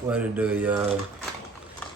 What it do, y'all?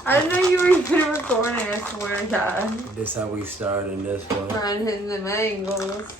I didn't know you were even recording, I swear to God. This how we start in this one. Trying hitting the angles.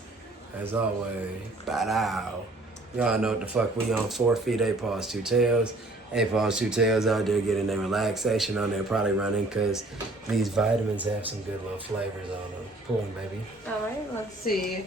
As always, bow. Y'all know what the fuck we on. 4 feet, 8 paws, 2 tails. 8 paws, 2 tails out there getting their relaxation on there, probably running because these vitamins have some good little flavors on them. Pull them, baby. Alright, let's see.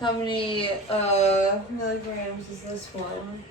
How many milligrams is this one?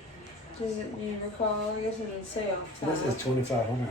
Does it, you recall? I guess it didn't say off top. This is 2,500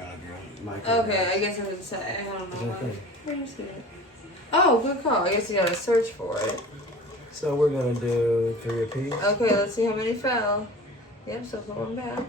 micrograms. Okay, I guess I didn't say. I don't know. Okay. Where you see it? Oh, good call. I guess you gotta search for it. So we're gonna do 3 apiece. Okay, let's see how many fell. Yep, so put one back.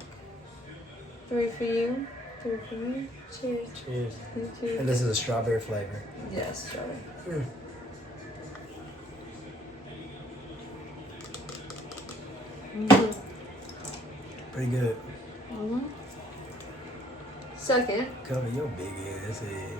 3 for you. 3 for me. Cheers. Cheers. You too. And this is a strawberry flavor. Yes, strawberry. Mm-hmm. Pretty good. Mm-hmm. Second. Cover your big ass head.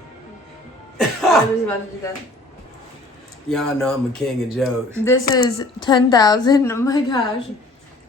I was about to do that. Y'all know I'm a king of jokes. This is 10,000. Oh my gosh.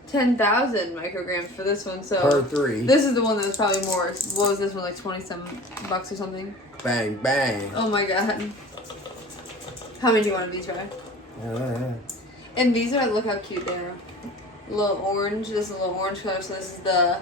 10,000 micrograms for this one. So Per 3. This is the one that was probably more. What was this one, like 20-some bucks or something? Bang, bang. Oh my god. How many do you want of these, right? Uh-huh. And these are, look how cute they are. A little orange. This is a little orange color. So this is the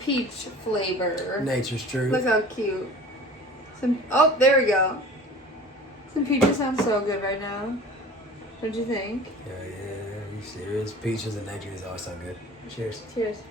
peach flavor. Nature's truth. Look how cute. Oh, there we go. Some peaches sound so good right now. Don't you think? Yeah, you serious? Peaches and nature is always so good. Cheers. Cheers.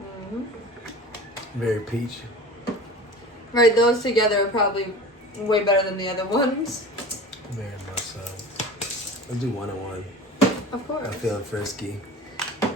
Mm-hmm. Very peach. Right, those together are probably way better than the other ones. Very much so. Let's do 1-on-1. Of course. I'm feeling frisky.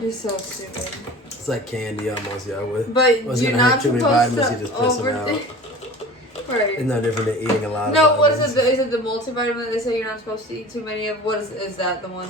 You're so stupid. It's like candy almost, y'all. But wasn't you're gonna not have too many supposed vitamins, to you just piss them out. Right. It's no different than eating a lot of No, vitamins. what's it? Is it the multivitamin that they say you're not supposed to eat too many of? What is that the one?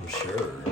I'm sure.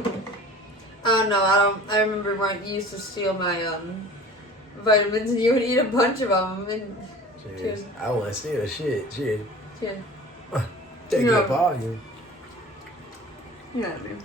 I don't know. I remember when you used to steal my vitamins and you would eat a bunch of them. And Cheers. I want to steal shit. Cheers. Cheers. Take up all you. You know what I mean.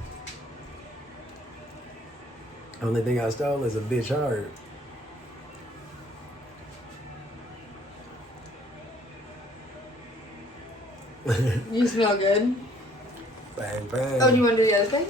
Only thing I stole is a bitch heart. You smell good. Bang, bang. Oh, do you want to do the other thing?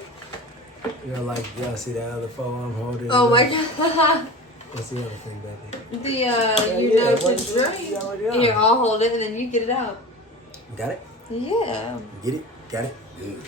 Y'all see that other phone I'm holding? Oh my god. What's the other thing, baby? The to drink. Here, I'll hold it and then you get it out. Got it? Yeah. Get it? Got it? Good.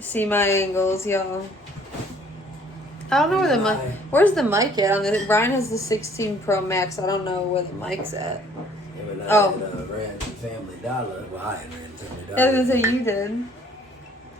See my angles, y'all. I don't know where the mic. Where's the mic at? On the Brian has the 16 Pro Max. I don't know where the mic's at. Yeah, but Oh. ran Family Dollar. Well, I ain't ran Family Dollar. I was gonna say you did.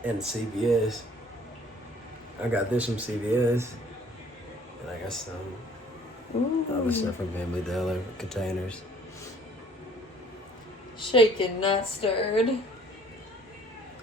And CVS. I got this from CVS. And I got some other stuff from Family Dollar containers. Shaken, not stirred.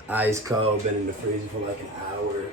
Ice cold, been in the freezer for like an hour.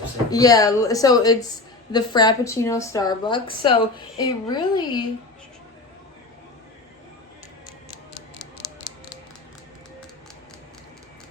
Or something. Yeah, so it's the Frappuccino Starbucks. So it really.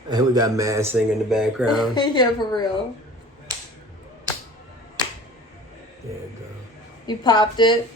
And we got Mad Singer in the background. Yeah, for real. There you go. You popped it.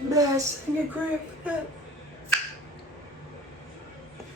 Mad Singer grab that.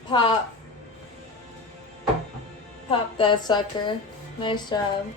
Pop. Pop that sucker. Nice job.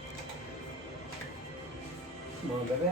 Come on, baby.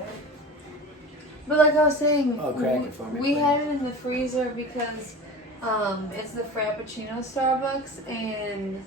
But like I was saying, Crack it for me, we please. had it in the freezer because it's the Frappuccino Starbucks and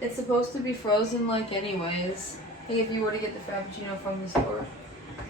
it's supposed to be frozen like anyways. Like if you were to get the Frappuccino from the store.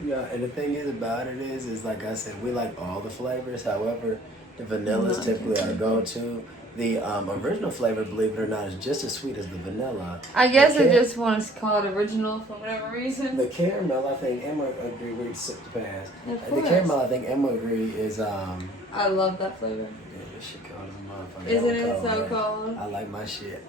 Yeah, and the thing is about it is like I said, we like all the flavors. However, the vanilla is typically our go-to. The original flavor, believe it or not, is just as sweet as the vanilla. I guess I just want to call it original for whatever reason. The caramel, I think Emma agreed. We sip the pass. Of The caramel, I think Emma agreed is. I love that flavor. Yeah, this shit cold as a motherfucker. Isn't it so cold? I like my shit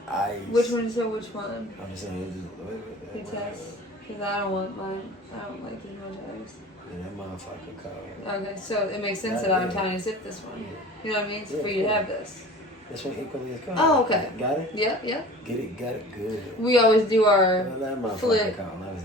ice. Which one? So which one? I'm just saying. You test. Because I don't want mine. I don't like as much ice. Yeah, that motherfucker cold. Okay, so it makes sense that I'm trying to sip this one. You know what I mean? So for you to have this. This one equally as cold. Oh, okay. Got it? Yep, yep. Got it good. We always do our That motherfucker flip. cold. That was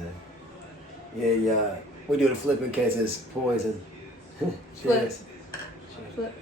it. Yeah. We do the flip in case it's poison. Flip. Cheers. Flip.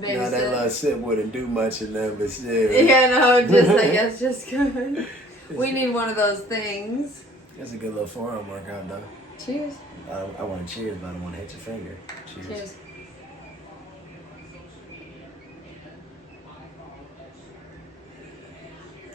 Baby now that little sip wouldn't do much in there, but still. Yeah, no, just I guess just good. We need one of those things. That's a good little forearm workout, though. Cheers. I want to cheers, but I don't want to hit your finger. Cheers.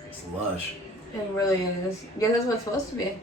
It's lush. It really is. Yeah, that's what it's supposed to be.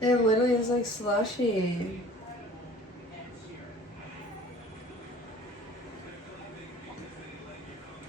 It literally is like slushy.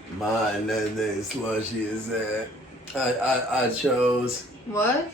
Mine, that thing slushy as that. I chose. What?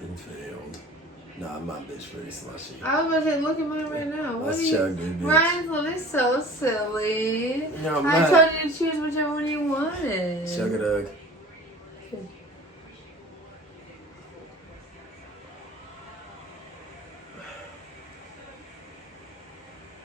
And failed. Nah, my bitch pretty slushy. I was about to say, look at mine right now. What Let's are you? chug this bitch. Ryan's literally so silly. No, I'm I not. told you to choose whichever one you wanted. Chug a dug.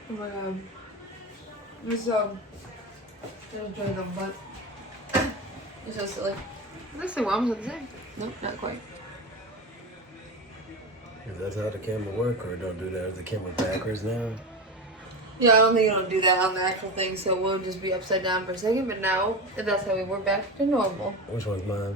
Oh my god. Just drink them, but it's so silly. This thing warms at the same. Nope, not quite. Is that how the camera work, or don't do that? Is the camera backwards now? Yeah, I don't think it'll do that on the actual thing, so we'll just be upside down for a second, but now that's how we're back to normal. Which one's mine?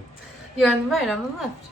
You're on the right, I'm on the left.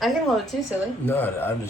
I can hold it too, silly. No, I'm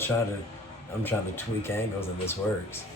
trying to tweak angles and this works.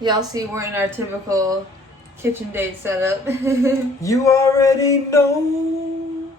Y'all see we're in our typical kitchen date setup. You already know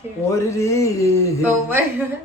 Cheers. what it is. Oh my god.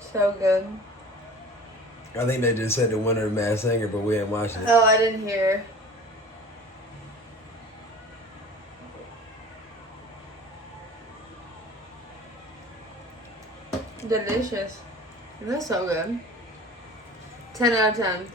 So good. I think they just said the winner of Masked Singer, but we ain't watching it. Oh, I didn't hear. Delicious. That's so good. 10 out of 10. I'm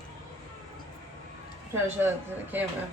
trying to show that to the camera.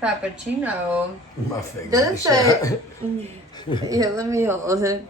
Frappuccino. My finger. Doesn't say. Yeah, let me hold it.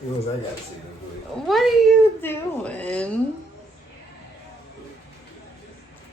What was I got to see real quick? What are you doing?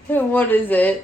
What is it?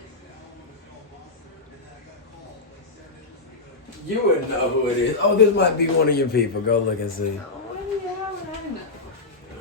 You wouldn't know who it is. Oh, this might be one of your people. Go look and see. What do you have? I don't know.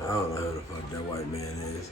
I don't know who the fuck that white man is.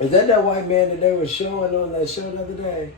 Is that white man that they were showing on that show the other day?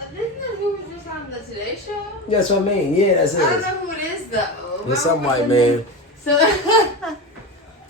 Isn't that who was just on the Today Show? That's what I mean. Yeah, that's it. I don't know who it is though. There's some white man. So.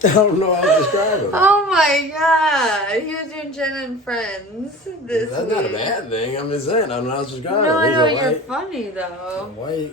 I don't know how to describe him. Oh my god, he was doing Jenna and Friends this That's week. not a bad thing. I'm just saying. I don't know how to describe him. No, I He's know a you're white. funny though. White.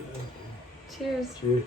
Cheers. Cheers.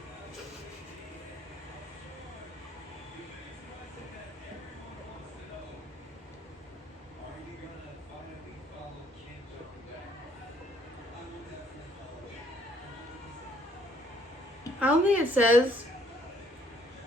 I don't think it says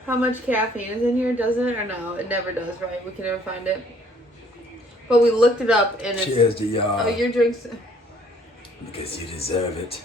how much caffeine is in here, does it? Or no, it never does, right? We can never find it. But we looked it up and it's... Cheers to y'all. Oh, your drink's... Because you deserve it.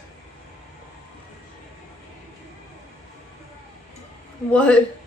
What?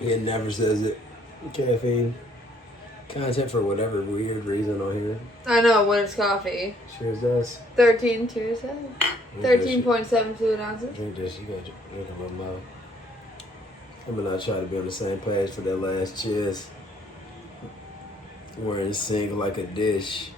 It never says it. Caffeine. Content for whatever weird reason on here. I know, when it's coffee. Cheers does. 13, cheers. 13.7 fluid ounces. Drink this. You gotta drink a little more. I'm gonna try to be on the same page for that last cheers. Where it sink like a dish.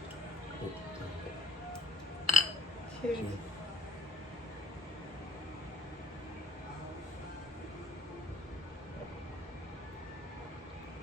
Cheers.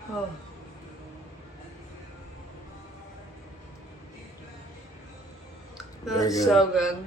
Oh. Very That's good. so good.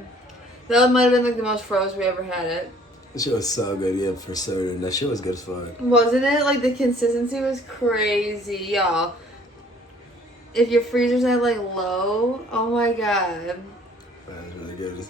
That might have been like the most froze we ever had it. She was so good, yeah, for certain. That shit was good as fuck. Wasn't it? Like the consistency was crazy, y'all. If your freezer's at like low, oh my god. That was really good.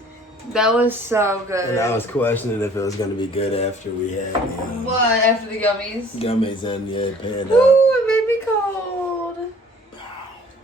That was so good. And I was questioning if it was gonna be good after we had the What, after the gummies? gummies and yeah, panned Ooh, out. it made me cold.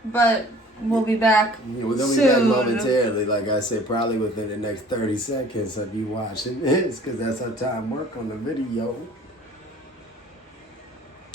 But we'll be back Yeah, we're gonna soon. be back momentarily. Like I said, probably within the next 30 seconds of you watching this, because that's how time work on the video.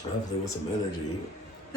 Hopefully with some energy.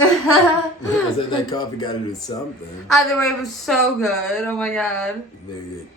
I said that coffee gotta do something. Either way, it was so good. Oh my god. Very good.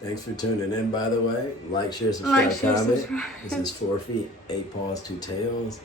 Thanks for tuning in, by the way. Like, share, subscribe, Like, share, comment. subscribe. This is 4 Feet, 8 Paws, 2 Tails,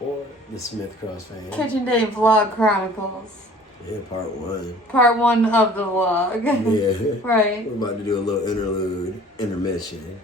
or the Smith Cross fan. Kitchen Day Vlog Chronicles. Yeah, part 1. Part 1 of the vlog. Yeah. Right. We're about to do a little intermission.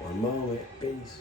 One moment. Peace.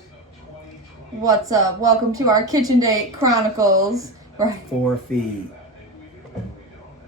What's up? Welcome to our Kitchen Date Chronicles. Right. 4 feet,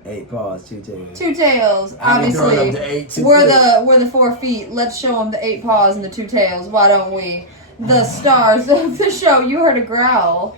8 paws, 2 tails. 2 tails. I've been throwing Obviously, up to 8 too we're the 4 feet. Let's show them the 8 paws and the 2 tails. Why don't we? The stars of the show. You heard a growl.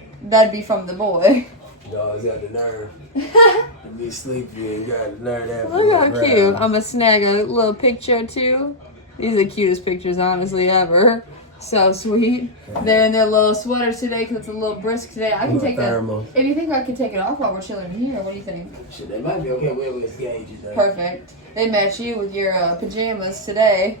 That'd be from the boy. Dog's got the nerve. To be sleepy and got the nerve after Look how that cute. growl. I'm gonna snag a little picture too. These are the cutest pictures, honestly, ever. So sweet. They're in their little sweaters today because it's a little brisk today. I can take that. Thermal. If you think I can take it off while we're chilling here, what do you think? Shit, they might be okay. We'll gauge it though. Perfect. They match you with your pajamas today.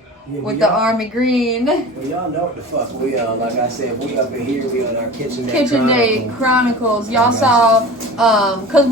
Yeah, With but the army green. Well, y'all know what the fuck we on. Like I said, we up in here, we on our Kitchen Day Kitchen Day Chronicles. Y'all saw, cause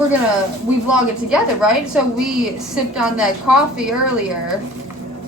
we vlog it together, right? So we sipped on that coffee earlier.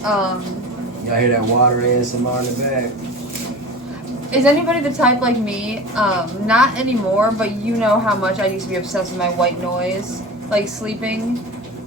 Y'all hear that water ASMR in the back? Is anybody the type like me? Not anymore, but you know how much I used to be obsessed with my white noise, like sleeping.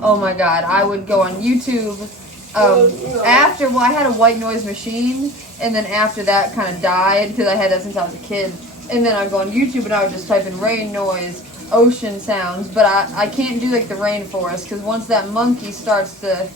Oh my god, I would go on YouTube. I had a white noise machine, and then after that kind of died because I had that since I was a kid. And then I'd go on YouTube and I would just type in rain noise, ocean sounds, but I can't do like the rainforest because once that monkey starts to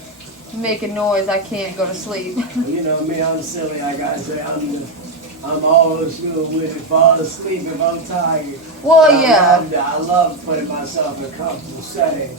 make a noise, I can't go to sleep. You know me, I'm silly. Like I say, I'm always good with it. Fall asleep if I'm tired. Well, But yeah. I love putting myself in a comfortable setting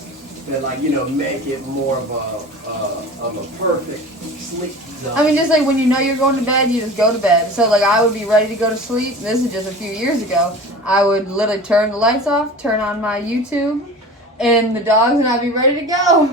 that, like, you know, make it more of a perfect sleep zone. I mean, just like when you know you're going to bed, you just go to bed. So like I would be ready to go to sleep. This is just a few years ago. I would literally turn the lights off, turn on my YouTube, and the dogs, and I'd be ready to go.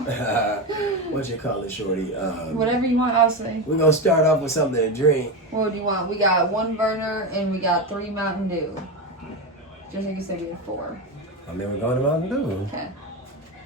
What you call it, shorty? Whatever you want, obviously. We're gonna start off with something to drink. What do you want? We got 1 burner and we got 3 Mountain Dew. Just in case we had 4. I mean, we're going to Mountain Dew. Okay.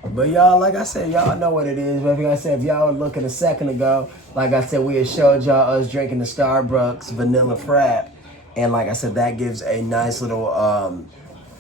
But y'all, like I said, y'all know what it is. Like I said, if y'all were looking a second ago, like I said, we had showed y'all us drinking the Starbucks Vanilla Frap. And like I said, that gives a nice little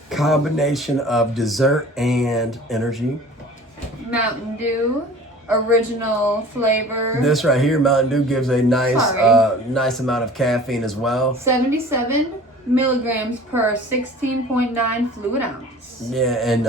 combination of dessert and energy. Mountain Dew, original flavor. This right here, Mountain Dew, gives a nice Sorry. nice amount of caffeine as well. 77 milligrams per 16.9 fluid ounce. Yeah, and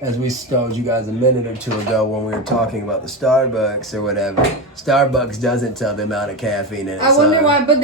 as we told you guys a minute or 2 ago when we were talking about the Starbucks or whatever, Starbucks doesn't tell the amount of caffeine in it. I wonder why, but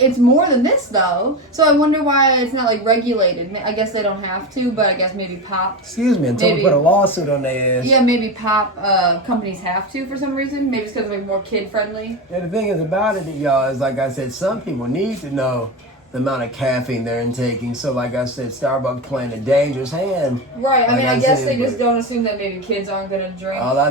it's more than this though. So I wonder why it's not like regulated. I guess they don't have to, but I guess maybe pop. Excuse me, until we Maybe. put a lawsuit on their ass. Yeah, maybe pop companies have to for some reason. Maybe it's because they're more kid friendly. And the thing is about it, y'all, is like I said, some people need to know the amount of caffeine they're intaking. So like I said, Starbucks playing a dangerous hand. Right. I Like mean, I I guess said, they just but- don't assume that maybe kids aren't gonna drink. All I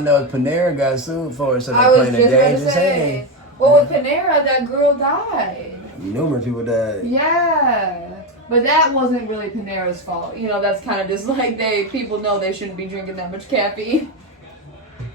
know is Panera got sued for it, so I they're was playing a just gonna dangerous say. hand. Well, with Panera, that girl died. Numerous people died. Yeah. But that wasn't really Panera's fault. You know, that's kind of just like people know they shouldn't be drinking that much caffeine.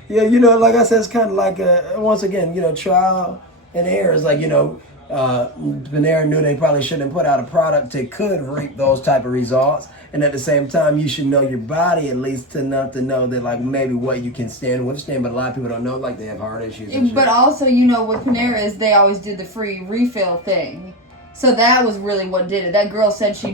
Yeah, you know, like I said, it's kind of like once again, you know, trial and error. It's like, you know, Panera knew they probably shouldn't put out a product that could reap those type of results. And at the same time, you should know your body at least enough to know that like maybe what you can stand and withstand. But a lot of people don't know, like they have heart issues. And but also, you know, with Panera is they always do the free refill thing. So that was really what did it. That girl said she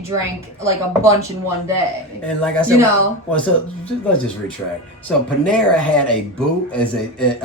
drank like a bunch in one day. And like I said, you know, well, so let's just retract. So Panera had a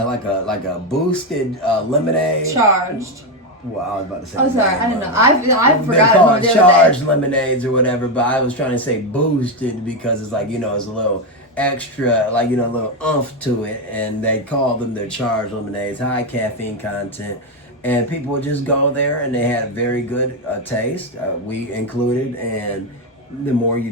like a boosted lemonade charged. Well, I was about to say. Oh, sorry, I didn't know. I forgot. They're called charged lemonades or whatever, but I was trying to say boosted because it's like, you know, it's a little extra, like, you know, a little oomph to it, and they call them their charged lemonades, high caffeine content, and people would just go there and they had a very good taste. We included, and the more you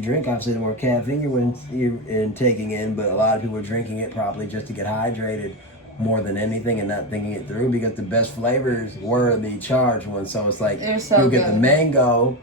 drink, obviously, the more caffeine you're taking in, but a lot of people are drinking it probably just to get hydrated more than anything and not thinking it through, because the best flavors were the charged ones. So it's like you'll get the mango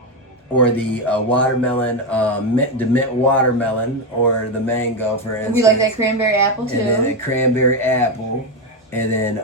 or the watermelon, the mint watermelon or the mango, for instance. We like that cranberry apple too. And then the cranberry apple, and then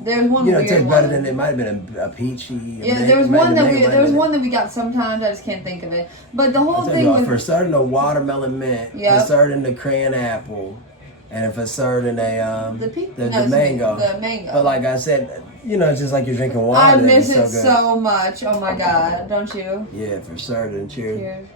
there's one. You know, it tastes better than it might have been a peachy. Yeah, there was one that we got sometimes. I just can't think of it. But the whole thing was for certain the watermelon mint, for certain the cran apple. And if it's served in a the mango. The mango. But like I said, you know, it's just like you're drinking water. I miss it so much. Oh my God, don't you? Yeah, for certain. Cheers. Cheers.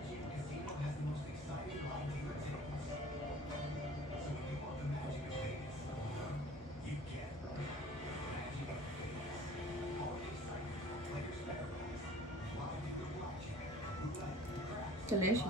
Delicious.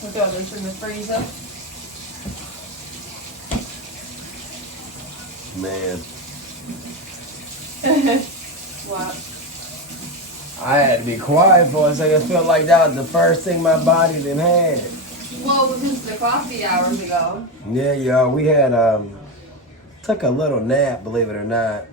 We'll throw this in the freezer. Man. What? I had to be quiet for a second. I felt like that was the first thing my body done had. Well, since the coffee hours ago. Yeah, y'all. We had took a little nap, believe it or not.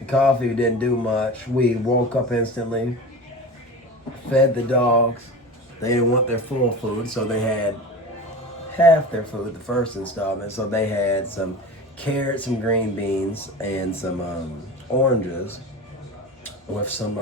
The coffee didn't do much. We woke up instantly, fed the dogs. They didn't want their full food, so they had half their food, the first installment. So they had some carrots, some green beans, and some oranges with some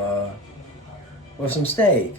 steak.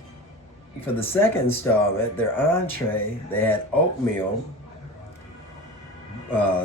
For the second installment, their entree, they had oatmeal,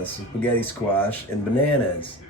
spaghetti squash, and bananas.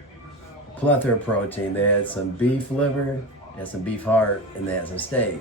Plethora of protein. They had some beef liver, they had some beef heart, and they had some steak.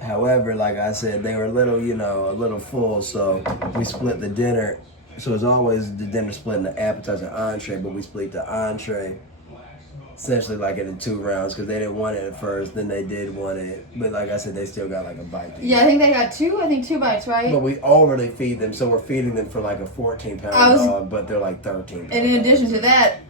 However, like I said, they were a little full, so we split the dinner. So as always, the dinner split in the appetizer and entree, but we split the entree essentially like into 2 rounds because they didn't want it at first, then they did want it. But like I said, they still got like a bite to eat. Yeah, I think they got 2 bites, right? But we overly feed them, so we're feeding them for like a 14-pound dog, but they're like 13 pounds. And in addition to that,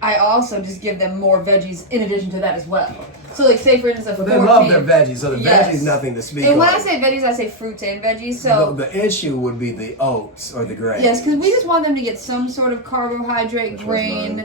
I also just give them more veggies in addition to that as well. So like say for instance they love their veggies, so the veggies nothing to speak of. And when I say veggies, I say fruits and veggies. So the issue would be the oats or the grains. Yes, because we just want them to get some sort of carbohydrate, grain.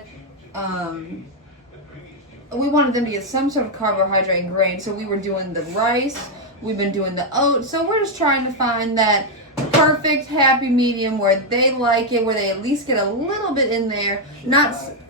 We wanted them to get some sort of carbohydrate and grain, so we were doing the rice. We've been doing the oats. So we're just trying to find that perfect happy medium where they like it, where they at least get a little bit in there.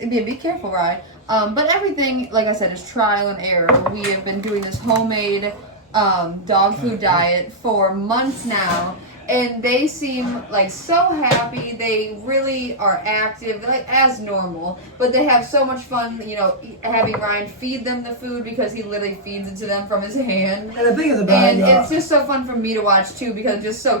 Be careful, Ryan. But everything, like I said, is trial and error. We have been doing this homemade dog food diet for months now, and they seem like so happy. They really are active, like as normal, but they have so much fun, you know, having Ryan feed them the food because he literally feeds it to them from his hand. And the thing is about it's just so fun for me to watch too, because it's just so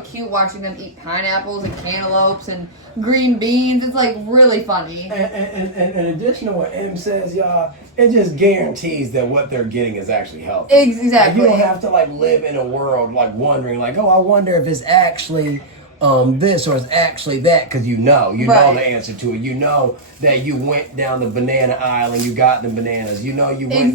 cute watching them eat pineapples and cantaloupes and green beans. It's like really funny. And in addition to what M says, y'all, it just guarantees that what they're getting is actually healthy. Exactly. Like, you don't have to like live in a world like wondering like, oh, I wonder if it's actually this or it's actually that, because you know the answer to it. You know that you went down the banana aisle and you got the bananas. You know you went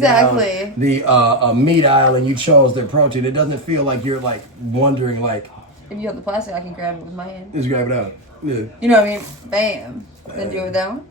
down the meat aisle and you chose their protein. It doesn't feel like you're like wondering like. If you have the plastic, I can grab it with my hand. Just grab it out. Yeah. You know what I mean? Bam. Then do it with that one.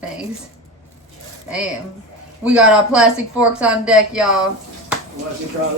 Thanks. Bam. We got our plastic forks on deck, y'all. What's it called?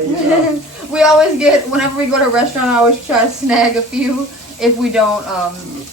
We always get, whenever we go to a restaurant, I always try to snag a few if we don't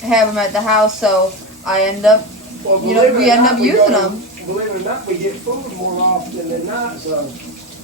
have them at the house. So I end up, we end up using them. Believe it or not, we get food more often than not. So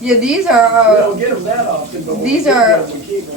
yeah, these are. We don't get them that often. But these are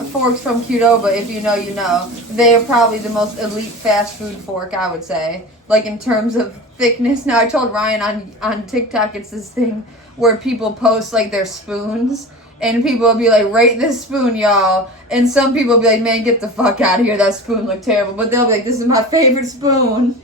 forks from Qdoba. If you know, you know. They are probably the most elite fast food fork, I would say. Like in terms of thickness. Now I told Ryan on TikTok, it's this thing where people post like their spoons. And people will be like, rate this spoon, y'all. And some people will be like, man, get the fuck out of here. That spoon looked terrible. But they'll be like, this is my favorite spoon.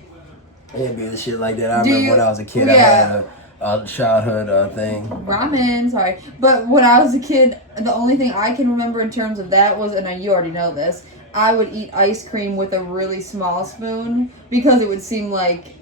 Yeah, be the shit like that. I remember when I was a kid, I had a childhood thing. Ramen, sorry. But when I was a kid, the only thing I can remember in terms of that was, and you already know this, I would eat ice cream with a really small spoon because it would seem like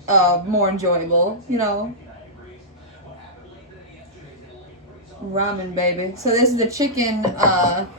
more enjoyable, you know? Ramen, baby. So this is the chicken.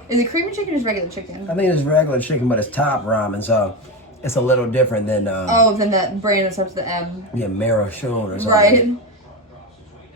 Is it creamy chicken or is it regular chicken? I think it's regular chicken, but it's top ramen, so it's a little different than than that brand that starts with the M. Yeah, Marashon or something. Right.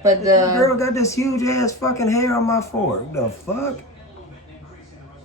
But the girl got this huge ass fucking hair on my fork. The fuck?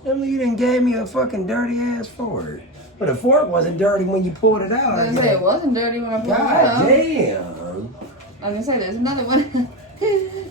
Emily, you didn't gave me a fucking dirty ass fork. But the fork wasn't dirty when you pulled it out. I was gonna say it wasn't dirty when I pulled it out. God damn. I was gonna say there's another one.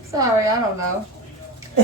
Sorry, I don't know.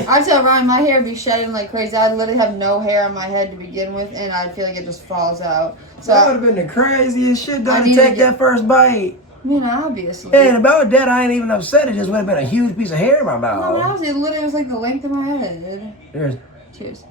I tell Ryan my hair be shedding like crazy. I literally have no hair on my head to begin with, and I feel like it just falls out. So that would have been the craziest shit though, to take that first bite. I mean, obviously. And about that, I ain't even upset. It just would have been a huge piece of hair in my mouth. No, but obviously, it literally was like the length of my head. There's. Cheers.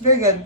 Very good.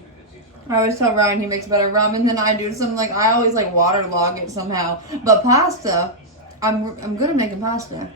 I always tell Ryan he makes better ramen than I do. Something like I always like waterlog it somehow. But pasta, I'm good at making pasta.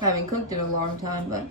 I haven't cooked it in a long time, but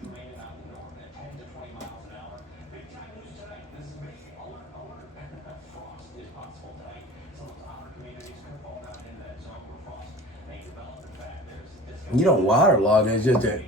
you don't waterlog it. It's just that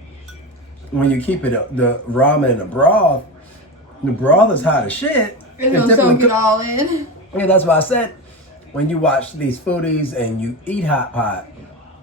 when you keep it the ramen in the broth is hot as shit. It's gonna soak it all in. Yeah, that's why I said when you watch these foodies and you eat hot pot,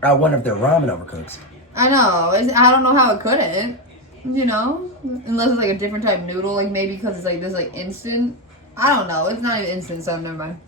I wonder if their ramen overcooks. I know. I don't know how it couldn't. You know, unless it's like a different type of noodle, like maybe because it's like this like instant. I don't know. It's not even instant, so never mind.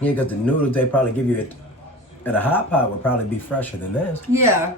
Yeah, because the noodles they probably give you at a hot pot would probably be fresher than this. Yeah,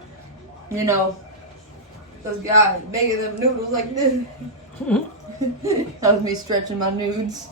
you know, those guys making them noodles like this. That was me stretching my nudes.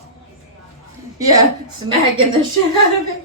Yeah, smacking the shit out of it.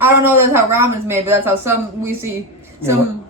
I don't know if that's how ramen's made, but that's how we see some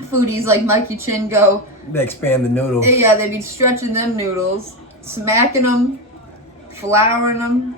foodies like Mikey Chin go. They expand the noodle. Yeah, they be stretching them noodles, smacking them, flouring them.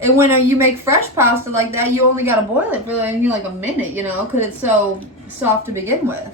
And when you make fresh pasta like that, you only gotta boil it for like a minute, you know, because it's so soft to begin with.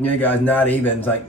Yeah, guys, not even. It's like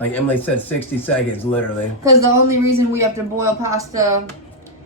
Emily said, 60 seconds, literally. Because the only reason we have to boil pasta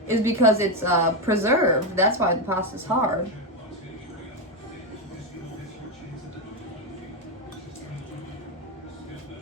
is because it's preserved. That's why the pasta's hard.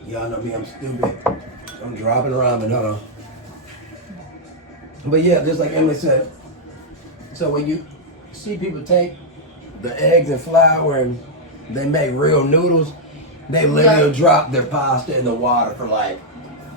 Y'all know me, I'm stupid. I'm dropping ramen, huh? But yeah, just like Emily said, so when you see people take the eggs and flour and they make real noodles, they literally drop their pasta in the water for like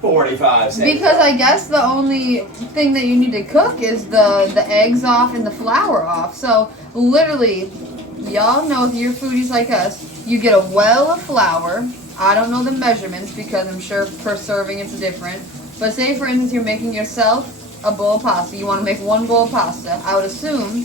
45 seconds. Because I guess the only thing that you need to cook is the eggs off and the flour off. So literally, y'all know if you're foodies like us, you get a well of flour. I don't know the measurements because I'm sure per serving it's different. But say for instance you're making yourself a bowl of pasta. You want to make one bowl of pasta. I would assume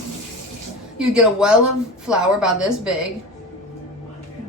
you get a well of flour about this big.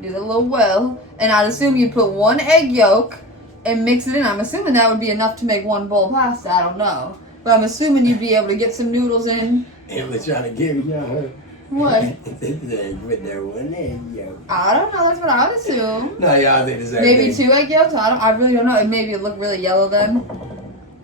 Do the little well. And I'd assume you'd put one egg yolk and mix it in. I'm assuming that would be enough to make one bowl of pasta. I don't know. But I'm assuming you'd be able to get some noodles in. Emily's trying to give y'all what? with their one egg yolk. I don't know. That's what I would assume. No, y'all think the same Maybe thing. 2 egg yolks? I really don't know. Maybe it look really yellow then.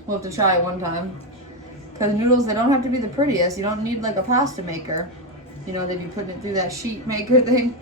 We'll have to try it one time. Because noodles, they don't have to be the prettiest. You don't need like a pasta maker. You know, they'd be putting it through that sheet maker thing.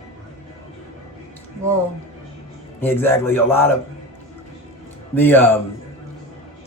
Whoa. Exactly. A lot of the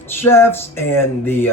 chefs and the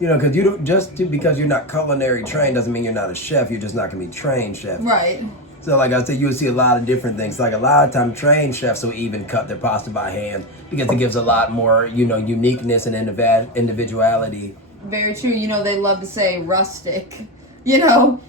You know, because because you're not culinary trained doesn't mean you're not a chef. You're just not gonna be trained chef. Right. So, like I said, you'll see a lot of different things. Like a lot of time, trained chefs will even cut their pasta by hand because it gives a lot more, uniqueness and individuality. Very true. You know, they love to say rustic. You know,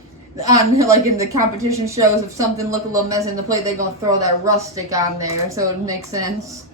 on like in the competition shows, if something look a little messy in the plate, they're gonna throw that rustic on there, so it makes sense.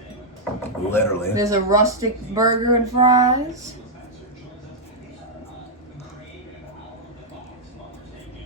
Literally. There's a rustic burger and fries.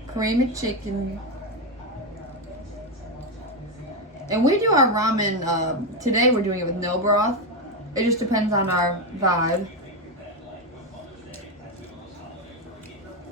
Creamy chicken. And we do our ramen, today we're doing it with no broth. It just depends on our vibe.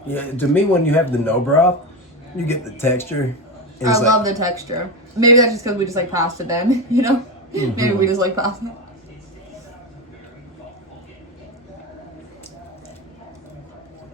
Yeah, to me, when you have the no broth, you get the texture. And I love the texture. Maybe that's just because we just like pasta then, you know? Mm-hmm. Maybe we just like pasta.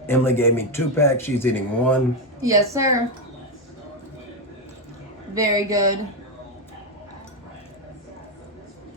Emily gave me 2 packs. She's eating 1. Yes, sir. Very good.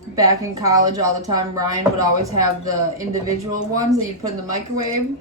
Back in college all the time, Ryan would always have the individual ones that you put in the microwave.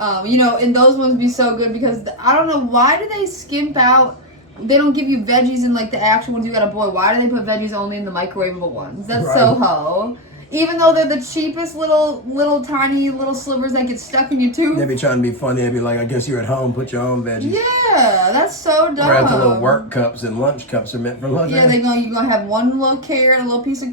And those ones be so good because I don't know, why do they skimp out? They don't give you veggies in like the actual ones you gotta boil. Why do they put veggies only in the microwavable ones? That's right. so ho. Even though they're the cheapest little tiny little slivers that get stuck in your tooth. They be trying to be funny. They be like, I guess you're at home, put your own veggies. Yeah, that's so dumb. Whereas the little work cups and lunch cups are meant for lunch. Yeah, you're gonna have one little carrot, a little piece of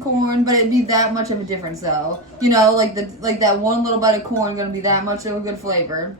corn, but it'd be that much of a difference though. You know, like that one little bite of corn gonna be that much of a good flavor.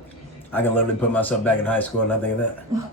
I can literally put myself back in high school and not think of that.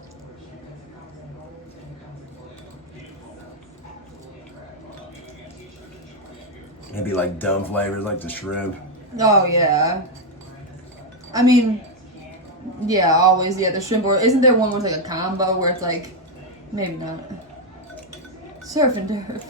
It'd be like dumb flavors like the shrimp. Oh yeah. I mean, yeah, always the shrimp. Or isn't there one with like a combo where it's like, maybe not. Surf and turf.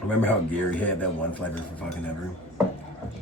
Remember how Gary had that one flavor for fucking ever?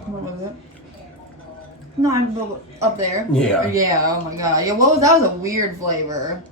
What was it? No, I'm up there. Yeah. Yeah. Oh my god. Yeah. That was a weird flavor.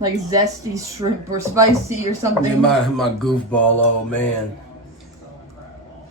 Like zesty shrimp or spicy or something. Yeah, my goofball old man.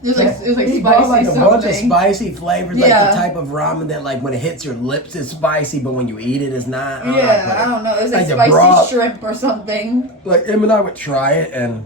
It was like he spicy brought like a something. bunch of spicy flavors, like Yeah. the type of ramen that like when it hits your lips it's spicy, but when you eat it it's not. Yeah, I don't know. It was like the spicy broth. shrimp or something. Like Em and I would try it, and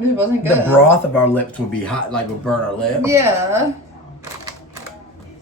It wasn't good. the broth of our lips would be hot, like would burn our lip. Yeah.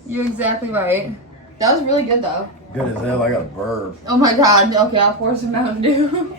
You're exactly right. That was really good though. Good as hell. I got a burp. Oh my god. Okay, I'll pour some Mountain Dew.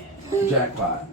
Jackpot.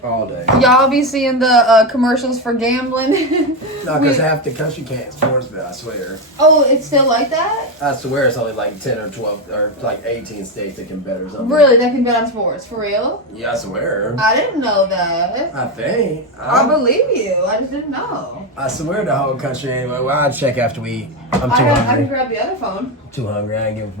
All day. Y'all be seeing the commercials for gambling. No, because half the country can't sports bet, I swear. Oh, it's still like that? I swear it's only like 10 or 12 or like 18 states that can bet or something. Really? They can bet on sports? For real? Yeah, I swear. I didn't know that. I think. I believe you. I just didn't know. I swear the whole country anyway. Well, I'll check after we eat. I'm too I can hungry. grab the other phone. Too hungry. I ain't give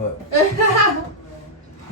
a fuck.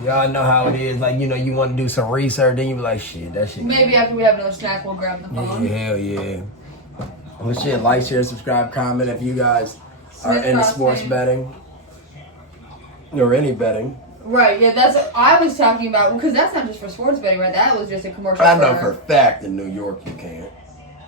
Y'all know how it is. Like, you want to do some research, then you be like, shit, that shit. Maybe after we have another snack, we'll grab the phone. Yeah, hell yeah. Well, shit, like, share, subscribe, comment if you guys are Smith into Cross sports fame. betting. Or any betting. Right, yeah, that's what I was talking about, because that's not just for sports betting, right? That was just a commercial I know for a fact in New York you can't.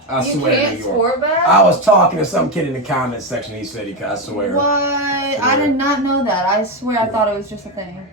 I You swear can't New York. sport bet? I was talking to some kid in the comments section, he said he could, I swear. What? I did not know that. I swear I thought it was just a thing.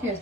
Cheers.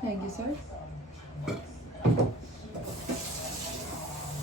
Thank you, sir.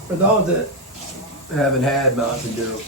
For those that haven't had Mountain Dew,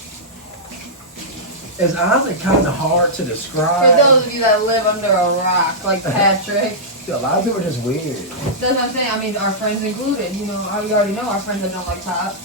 it's honestly kind of hard to describe. For those of you that live under a rock, like Patrick. A lot of people are just weird. That's what I'm saying. I mean, our friends included. You know, we already know our friends that don't like pop.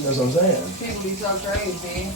That's what I'm saying. People be so crazy.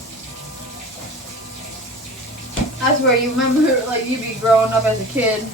I swear, you remember, like, you be growing up as a kid.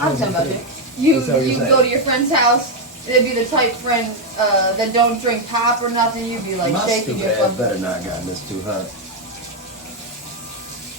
I'm talking about it. You go to your friend's house, it'd be the type friend that don't drink pop or nothing. You'd be like My shaking stupid your ass fucking. better not gotten this too hot.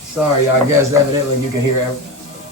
Sorry, I guess evidently you can hear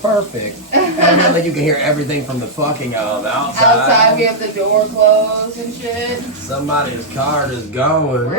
perfect. Evidently you can hear everything from the fucking outside. Outside, we have the door closed and shit. Somebody's car just going.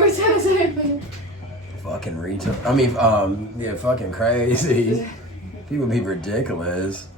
We said the same thing. Fucking retard. I mean, yeah, fucking crazy. People be ridiculous.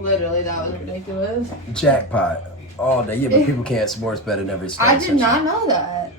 Literally, that was ridiculous. Jackpot. All day. Yeah, but people can't sports bet in every state. I did not know that.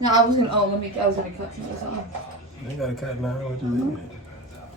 No, I was gonna. Oh, I was gonna cut some of this off. You gotta cut now. What you doing?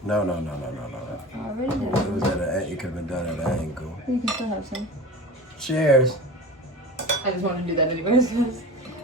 No. I already did. It was at an. It could have been done at an angle. You can still have some. Cheers. I just wanted to do that anyways.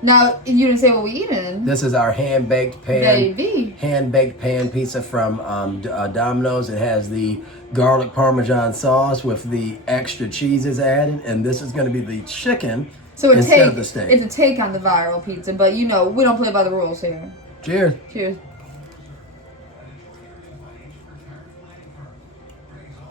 Now, you didn't say what we eating. This is our hand-baked pan. Baby. Hand-baked pan pizza from Domino's. It has the garlic parmesan sauce with the extra cheeses added, and this is going to be the chicken instead of the steak. It's a take on the viral pizza, but you know we don't play by the rules here. Cheers. Cheers.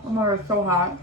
Oh my god, it's so hot.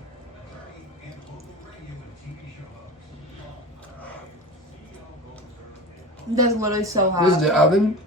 That's literally so hot. This is the oven.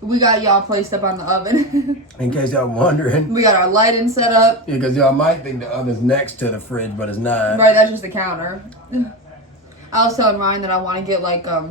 We got y'all placed up on the oven. In case y'all wondering. We got our lighting set up. Yeah, because y'all might think the oven's next to the fridge, but it's not. Right, that's just the counter. I was telling Ryan that I want to get like Yeah,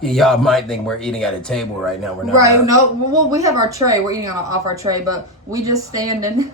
y'all might think we're eating at a table right now. We're not. Right, no, well, we have our tray. We're eating off our tray, but we just standing.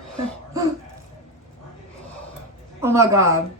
Oh my god.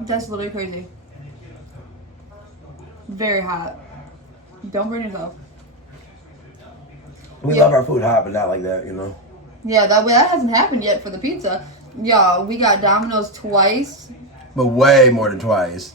That's literally crazy. Very hot. Don't burn yourself. We love our food hot, but not like that, you know. Yeah, that hasn't happened yet for the pizza. Yeah, we got Domino's twice. But way more than twice.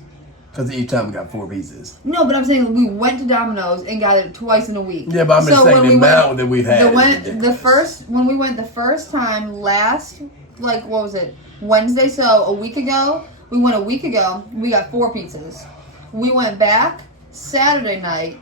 Because each time we got 4 pizzas. No, but I'm saying we went to Domino's and got it twice in a week. Yeah, but I'm just saying the amount that we've had. When we went the first time last, like, what was it? Wednesday, so a week ago. We went a week ago. We got 4 pizzas. We went back Saturday night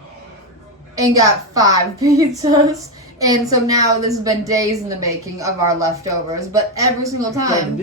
and got 5 pizzas. And so now this has been days in the making of our leftovers. But every single time.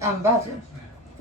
I'm about to.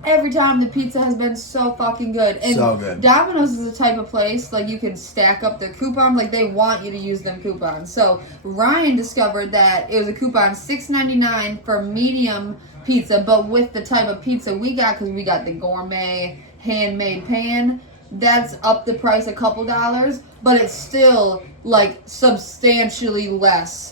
Every time the pizza has been so fucking good. And so good. Domino's is the type of place, like, you can stack up their coupons. Like, they want you to use them coupons. So Ryan discovered that it was a coupon $6.99 for medium pizza, but with the type of pizza we got, because we got the gourmet handmade pan, that's up the price a couple dollars, but it's still like substantially less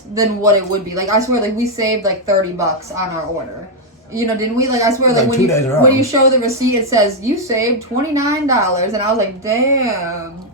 than what it would be. Like, I swear, like, we saved like $30 on our order. You know, didn't we? Like, I swear, like, when you show the receipt, it says you saved $29, and I was like, damn.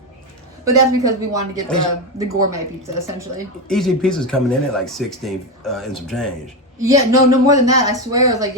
But that's because we wanted to get the gourmet pizza, essentially. Easy pizza's coming in at like 16 and some change. Yeah, no more than that. I swear, it was like,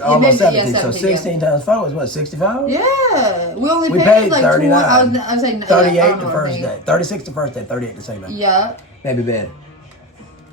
almost 17. So 16 times 4 is what, 65? Yeah, we only paid like 39. I was saying 38 the first day, 36 the first day, 38 the second day. Yeah. Maybe bed.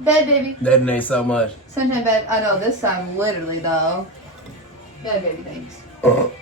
Bed, baby. That ain't so much. Sometimes bed. I know this time, literally though. Bed, baby, thanks. Oh.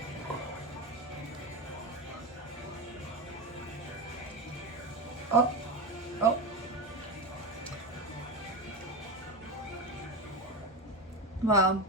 Wow.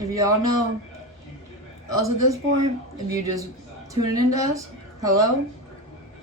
If y'all know us at this point, if you just tuning in to us, hello.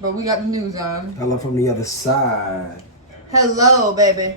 But we got the news on. Hello from the other side. Hello, baby.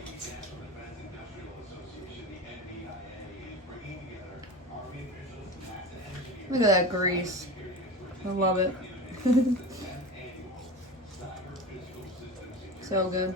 Look at that grease. I love it. So good.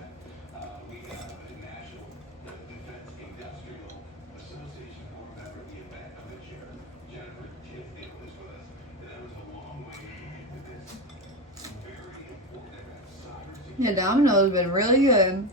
Yeah, Domino's been really good.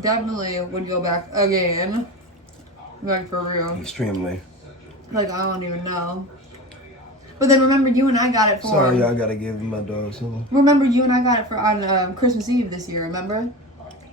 Definitely would go back again. Like, for real. Extremely. Like, I don't even know. But then remember, you and I got it for... Sorry, I gotta give my dog some. Remember, you and I got it for on Christmas Eve this year, remember?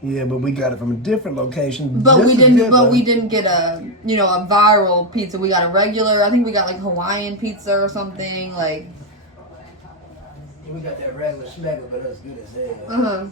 Yeah, but we got it from a different location. But we didn't get a viral pizza. We got a regular, I think we got like Hawaiian pizza or something, like... We got that regular schmegler, but that's good as hell. Uh-huh.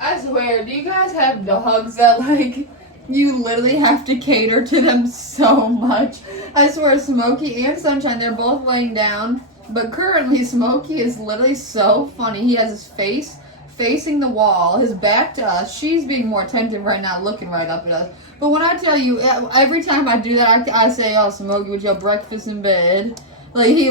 I swear, do you guys have dogs that, like, you literally have to cater to them so much? I swear, Smokey and Sunshine, they're both laying down, but currently Smokey is literally so funny. He has his face facing the wall, his back to us. She's being more attentive right now, looking right up at us. But when I tell you, every time I do that, I say, "Oh, Smokey, with your breakfast in bed." Like, he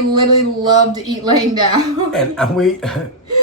literally loved to eat laying down. And we...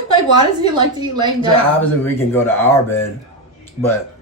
Like, why does he like to eat laying So down? obviously we can go to our bed, but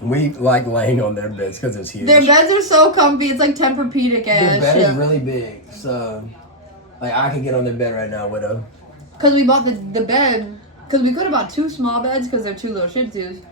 we like laying on their beds because it's huge. Their beds are so comfy. It's like Tempur-Pedic ass Their bed shit. is really big, so like I can get on their bed right now with them. Because we bought the bed, because we could have bought 2 small beds because they're 2 little Shih Tzus.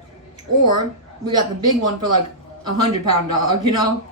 Or we got the big one for like a 100-pound dog, you know?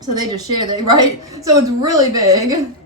So they just share that, right? So it's really big.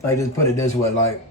Like, just put it this way, like,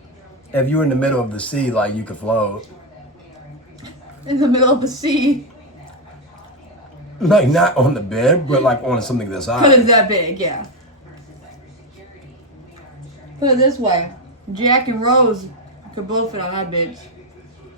if you were in the middle of the sea, like, you could float. In the middle of the sea. Like, not on the bed, but like on something this size. Because it's that big, yeah. Put it this way. Jack and Rose could both fit on that bitch.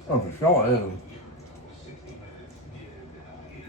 Oh, for sure, yeah.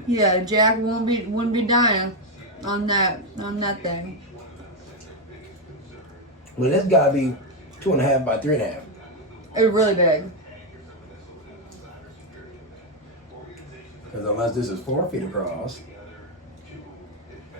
Yeah, Jack wouldn't be dying on that thing. Well, this gotta be 2.5 by 3.5. It's really big. Because unless this is 4 feet across,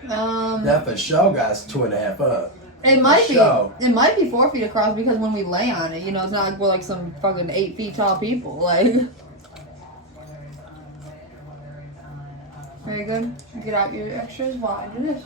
Um, that for sure got 2.5 up. it might be. sure. It might be 4 feet across because when we lay on it, you know, it's not like we're like some fucking 8 feet tall people. Like, very good. Get out your extras while I do this.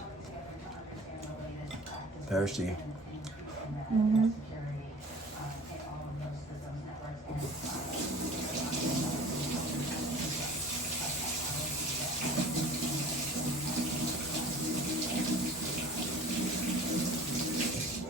Thirsty. Mm-hmm.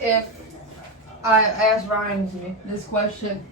If I asked Ryan this question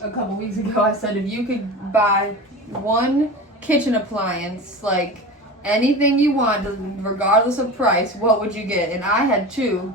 a couple weeks ago, I said if you could buy one kitchen appliance, like anything you want, regardless of price, what would you get? And I had 2.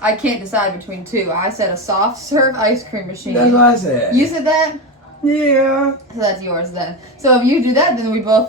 I can't decide between 2. I said a soft serve ice cream machine. That's what I said. You said that? Yeah. So that's yours then. So if you do that, then we both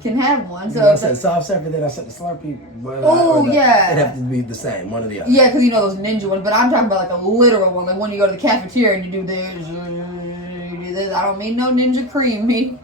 can have one. So I said soft serve, then I said the Slurpee. yeah. It'd have to be the same, one or the other. yeah, because you know those ninja ones, but I'm talking about like a literal one, like when you go to the cafeteria and you do this, you do this. I don't mean no ninja cream, me.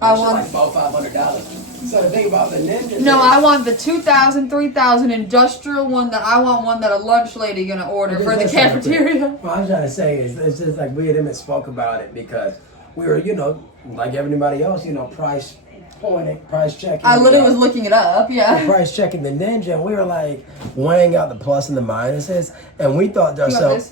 I want like about $500. So the thing about the ninja. no, I want the 2,000, 3,000 industrial one. That I want one that a lunch lady gonna order for the cafeteria. What I'm trying to say is, it's just like we and him spoke about it because we were, you know, like everybody else, you know, price checking. I literally was looking it up. Yeah. Price checking the ninja, and we were like weighing out the plus and the minuses, and we thought to ourselves,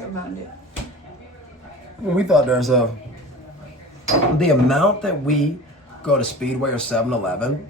the amount that we go to Speedway or 7-Eleven,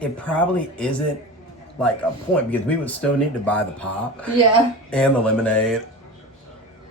it probably isn't like a point because we would still need to buy the pop Yeah. and the lemonade,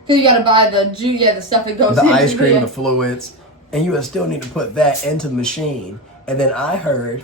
Cause you gotta buy the juice, the stuff that goes the into ice cream, yeah. the fluids, and you would still need to put that into the machine. And then I heard,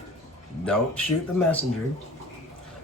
don't shoot the messenger,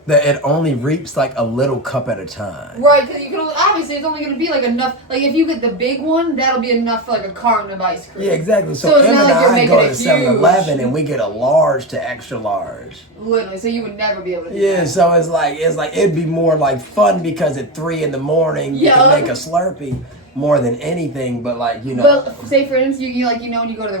that it only reaps like a little cup at a time. Right, because you can only, obviously it's only going to be like enough. Like if you get the big one, that'll be enough for like a carton of ice cream. Yeah, exactly. So it's Em not and like you're I making go it to 7-Eleven huge. and we get a large to extra large. Literally, so you would never be able to do Yeah, that. so it's like it'd be more like fun because at 3 a.m. you Yeah. can make a Slurpee more than anything. But like you know, But say for instance, you like when you go to the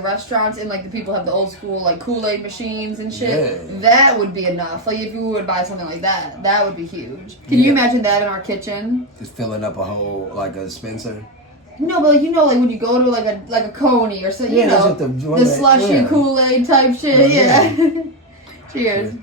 restaurants and like the people have the old school like Kool-Aid machines and shit. Yeah. That would be enough. Like if you would buy something like that, that would be huge. Can you imagine that in our kitchen? just filling up a whole like a Spencer. No, but like, you know, like when you go to like a Coney or something, you know, just the slushy yeah. Kool-Aid type shit. Yeah. Yeah. Cheers.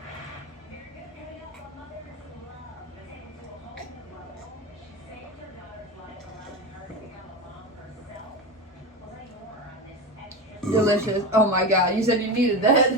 Delicious. Oh my god, you said you needed that.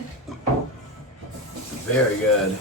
Very good.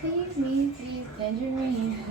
Please, tangerine.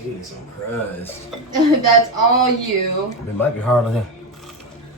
Eating some crust. That's all you. It might be hard on you.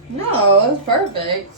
No, that's perfect.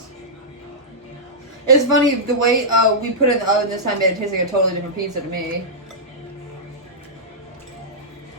It's funny, the way we put it in the oven this time made it taste like a totally different pizza to me.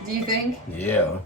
Do you think? Yeah.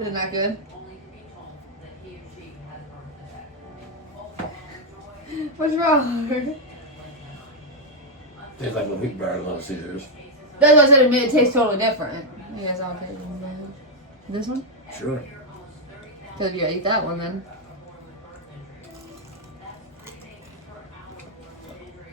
Isn't that good? What's wrong? Tastes like a big bar of Little Caesars. That's what I said. It tastes totally different. You guys all okay with that? This one? Sure. So you ate that one then.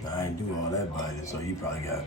I ain't do all that biting, so you probably got.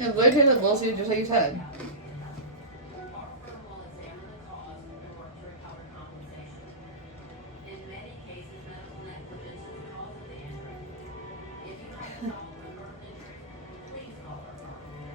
It literally tastes like Little Caesars, just like you said.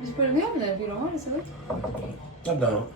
Just put it in the oven then if you don't want it, silly. I don't.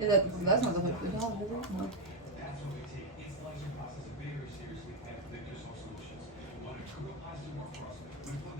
That's not the hook for the dog, is it? No.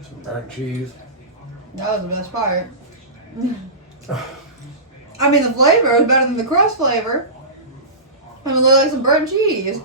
Some burnt cheese. That was the best part. I mean, the flavor was better than the crust flavor. I mean, it looked like some burnt cheese.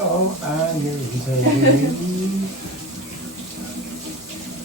Oh, I hear you saying.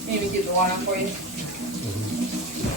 Need me to keep the water on for you.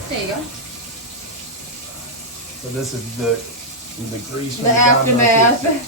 There you go. So this is the grease from The Domino aftermath. pizza.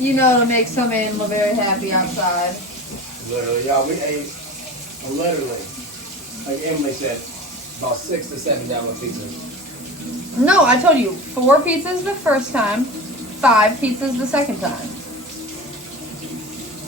You know, to make some animal very happy outside. Literally, y'all, we ate literally, like Emily said, about $6 to $7 pizzas. No, I told you, 4 pizzas the first time, 5 pizzas the second time.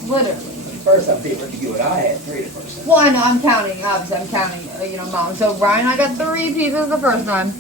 Literally. First time people you and I had 3 the first time. Well, I know, I'm counting, obviously, I'm counting, Mom. So Ryan and I got 3 pizzas the first time.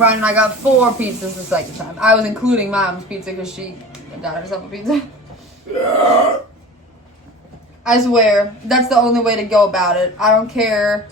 Ryan and I got 4 pizzas the second time. I was including Mom's pizza because she got herself a pizza. I swear, that's the only way to go about it. I don't care.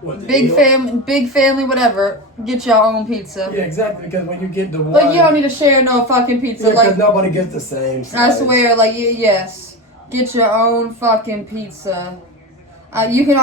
Big family, whatever. Get your own pizza. Yeah, exactly. Because when you get the one, Like, you don't need to share no fucking pizza. yeah, Like, nobody gets the same size. I swear, like, yes, get your own fucking pizza. You can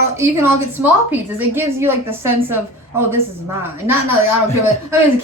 all get small pizzas. It gives you like the sense of, oh, this is mine. Not I don't care. But I mean, as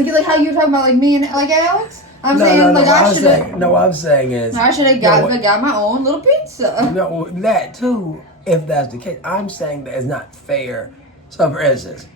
a kid, like how you were talking about like me and like Alex. I'm saying like I should have. No, I'm saying is I should have got my own little pizza. no, that too. If that's the case, I'm saying that it's not fair. So, for instance,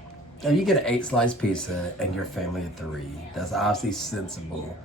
if you get an 8-slice pizza and your family of 3, that's obviously sensible,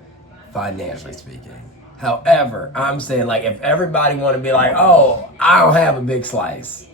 financially speaking. However, I'm saying like if everybody want to be like, oh, I don't have a big slice,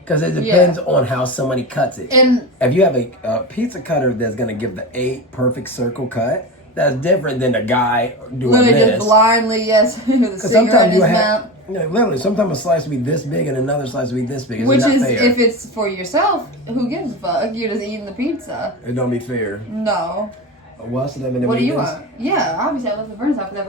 because it depends on how somebody cuts it. And if you have a pizza cutter that's gonna give the 8 perfect circle cut, that's different than a guy doing literally this. just blindly, yes, with a cigarette in his mouth. Literally, sometimes a slice will be this big and another slice will be this big. Which not is, fair. if it's for yourself, who gives a fuck? You're just eating the pizza. It don't be fair. No. What do you want? Yeah, obviously I love the burns out for that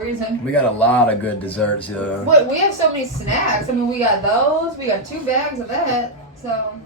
reason. We got a lot of good desserts. What? We have so many snacks. I mean, we got those. We got 2 bags of that. So.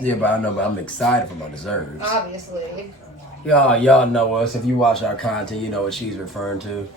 Yeah, but I know, but I'm excited for my desserts. Obviously. Y'all know us. If you watch our content, you know what she's referring to.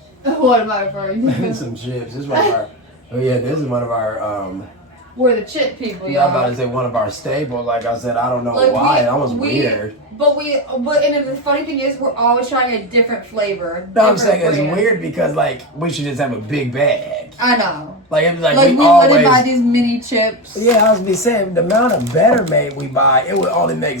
What am I referring to? Some chips. This is one of our. Oh yeah, this is one of our. We're the chip people, I'm y'all. about to say one of our staples. Like I said, I don't know Like why. That was weird. But and the funny thing is, we're always trying a different flavor. No, I'm saying brand. it's weird because like we should just have a big bag. I know. Like it's like we always literally buy these mini chips. Yeah, I was be saying the amount of Better Made we buy, it would only make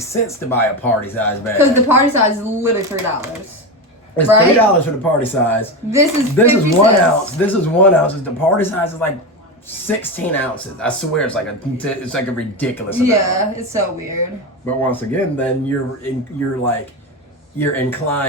sense to buy a party size bag. Because the party size is literally $3. It's right? $3 for the party size. This is 1 cents. ounce. This is 1 ounce. The party size is like 16 ounces. I swear it's like a ridiculous amount. Yeah, it's so weird. But once again, then you're inclined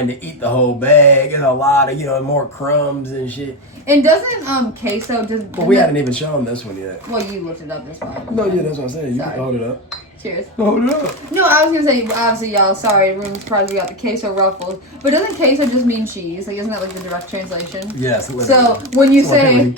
to eat the whole bag and a lot of more crumbs and shit. And doesn't queso just? Well, we hadn't even shown this one yet. Well, you looked it up this time. No, yeah, that's what I said. You Sorry. can hold it up. Cheers. Hold it up. No, I was gonna say, obviously, y'all, sorry, room surprise, we got the queso ruffles. But doesn't queso just mean cheese? Like, isn't that like the direct translation? Yes, literally. So when you say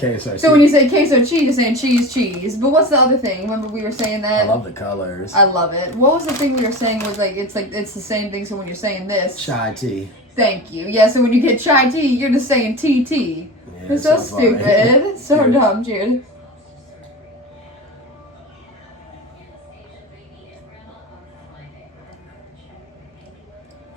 queso cheese, you're saying cheese. But what's the other thing? Remember we were saying that? I love the colors. I love it. What was the thing we were saying was it's the same thing. So when you're saying this, Chai tea. Thank you. Yeah. So when you get chai tea, you're just saying TT. Yeah, it's so stupid. It's so Cheers. dumb. Cheers.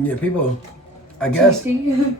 Yeah, people, I guess, TT.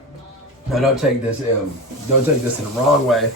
Now don't take this in the wrong way.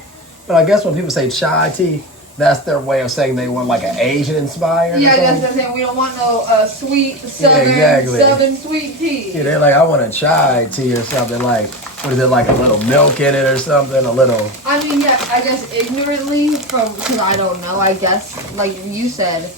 But I guess when people say chai tea, that's their way of saying they want like an Asian inspired. Yeah, that's what I'm saying. We don't want no sweet southern sweet tea. Yeah, they're like, I want a chai tea or something. Like, what is it, like a little milk in it or something? A little. I mean, yeah, I guess ignorantly, because I don't know, I guess, like you said,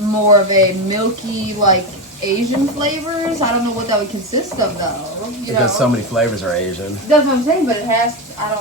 more of a milky, like, Asian flavors. I don't know what that would consist of, though. Because so many flavors are Asian. That's what I'm saying, but it has, I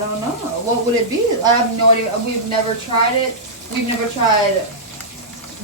don't know. What would it be? I have no idea. We've never tried it. We've never tried,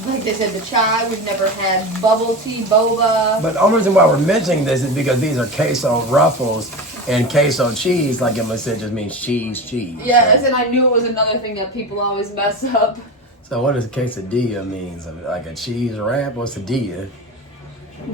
like they said, the chai. We've never had bubble tea, boba. But the only reason why we're mentioning this is because these are queso ruffles and queso cheese. Like Emily said, just means cheese. Yes, and I knew it was another thing that people always mess up. So what does quesadilla means? Like a cheese wrap? What's a dia?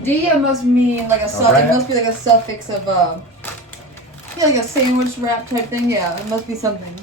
Dia must mean like a suffix. It must be like a suffix of yeah, like a sandwich wrap type thing. Yeah, it must be something.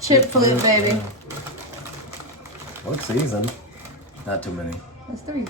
Chip flip, baby. What season? Not too many. That's 3.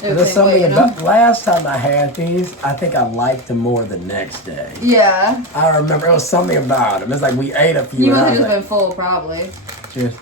There's something about last time I had these, I think I liked them more the next day. Yeah. I remember it was something about them. It's like we ate a few. You must have just been full, probably. Cheers.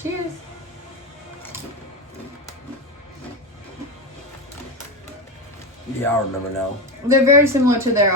Cheers. Yeah, I remember now. They're very similar to their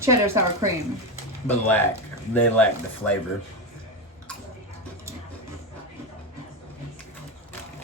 cheddar sour cream. But they lack the flavor.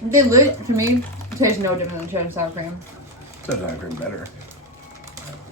They to me taste no different than cheddar sour cream. Cheddar sour cream better.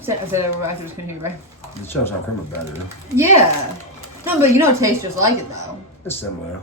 I said everybody after this continue, right? The cheddar sour cream are better. Yeah. No, but you know it tastes just like it though. It's similar.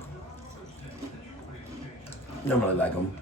I don't really like them.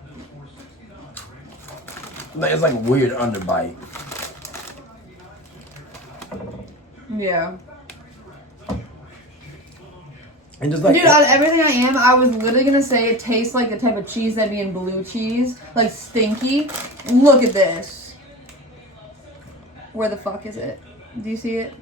It's like a weird underbite. Yeah. And just like dude, out of everything I am, I was literally gonna say it tastes like the type of cheese that'd be in blue cheese, like stinky. Look at this. Where the fuck is it? Do you see it?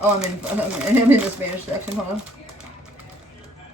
Oh, I'm in the Spanish section. Hold on.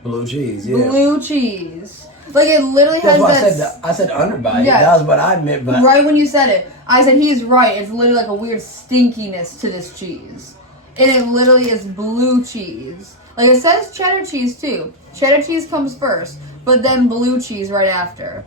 Blue cheese, yeah. Blue cheese. Like it literally has that. I said underbite. Yes. That was what I meant, but right when you said it, I said he's right. It's literally like a weird stinkiness to this cheese, and it literally is blue cheese. Like it says cheddar cheese too. Cheddar cheese comes first, but then blue cheese right after.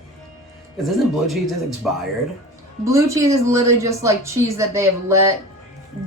Because isn't blue cheese just expired? Blue cheese is literally just like cheese that they have let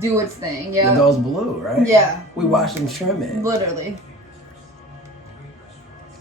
do its thing. Yeah. It goes blue, right? Yeah. We wash and trim it. Literally.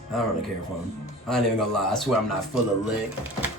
I don't really care for them. I ain't even gonna lie. I swear I'm not full of lick.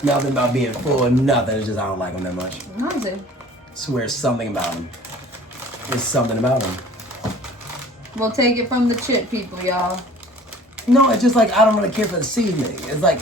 Nothing about being full of nothing. It's just I don't like them that much. Honestly. I swear it's something about them. It's something about them. We'll take it from the chip people, y'all. No, it's just like I don't really care for the seasoning. It's like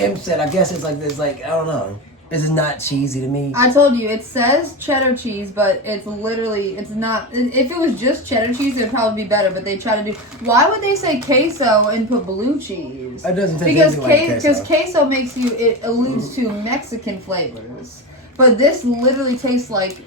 Em said. I guess it's like this. Like I don't know. This is not cheesy to me. I told you, it says cheddar cheese, but it's literally, it's not. If it was just cheddar cheese, it would probably be better, but they try to do. Why would they say queso and put blue cheese? It doesn't taste anything like queso. Because queso makes you, it alludes to Mexican flavors. But this literally tastes like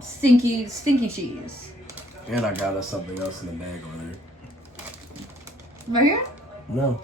stinky cheese. And I got us something else in the bag over there. Right here? No.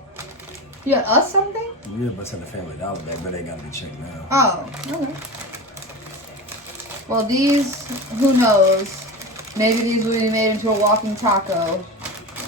You got us something? Yeah, but it's in the Family Dollar bag, but they gotta be checked now. Oh, okay. Well, these, who knows? Maybe these will be made into a walking taco.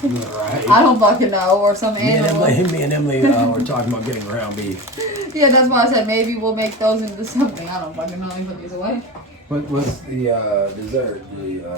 Right. I don't fucking know, or some animal. Me and Emily were talking about getting ground beef. Yeah, that's why I said maybe we'll make those into something. I don't fucking know. Let me put these away. What's the dessert?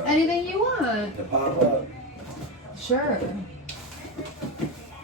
Anything you want. The pop-up? Sure.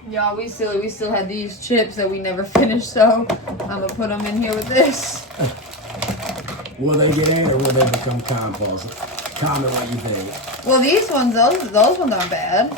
Y'all, we still had these chips that we never finished, so I'm gonna put them in here with this. Will they get in or will they become compost? Comment what you think. Well, these ones, those ones aren't bad.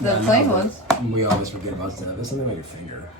The plain ones. We always forget about stuff. There's something on your finger.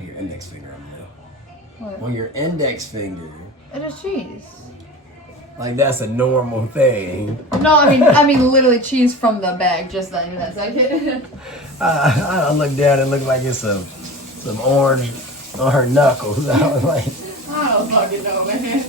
Your index finger. What? On your index finger. It is cheese. Like that's a normal thing. No, I mean literally cheese from the bag. Just like that second. I look down and look like it's some orange on her knuckles. I was like, I don't fucking know, man.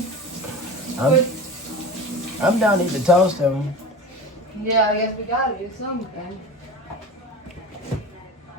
I'm down to eat the toast them. Yeah, I guess we gotta do something.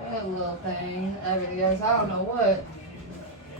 That little thing, everything else, I don't know what.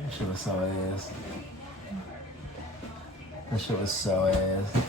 I should have saw this. That shit was so ass.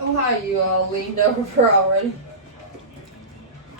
Oh, how you all leaned over for already?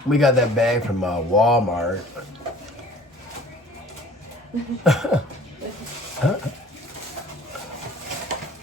We got that bag from Walmart.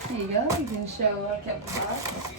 There you go. You can show what I kept the box.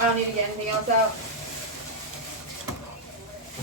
I don't need to get anything else out.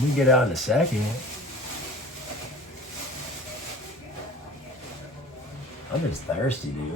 We can get out in a second. I'm just thirsty, dude.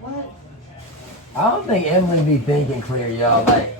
What? I don't think Emily be thinking clear, y'all. Like,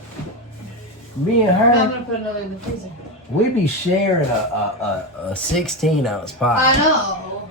me and No, I'm her, gonna put another in the freezer. we be sharing a 16-ounce pot. I know.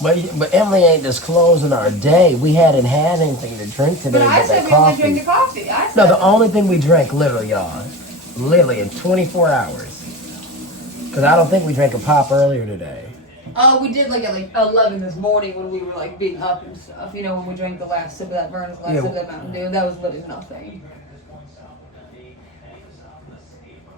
But Emily ain't disclosing our day. We hadn't had anything to drink today But I but said that we only coffee. drink the coffee. I said No, the only thing we drank, literally, y'all, literally in 24 hours. Because I don't think we drank a pop earlier today. Oh, we did like at like 11 this morning when we were like being up and stuff. You know, when we drank the last sip of that Vern's last Yeah. sip of that Mountain Dew. That was literally nothing.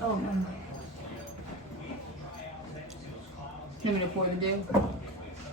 Oh no. You want me to pour the dew?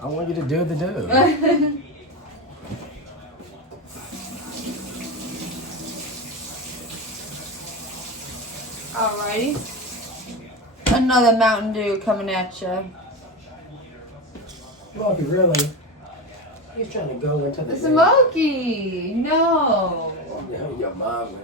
I want you to do the do. Alrighty. Another Mountain Dew coming at you. Smokey, really? He's trying to go into the... Smokey! No! Your mama.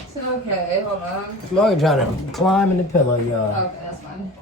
It's okay, hold on. Smokey trying to climb in the pillow, y'all. Okay, that's fine.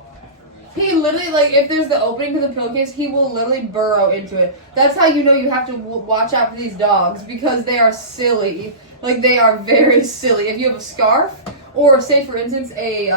He literally, like, if there's the opening to the pillowcase, he will literally burrow into it. That's how you know you have to watch out for these dogs, because they are silly. Like, they are very silly. If you have a scarf, or say, for instance, the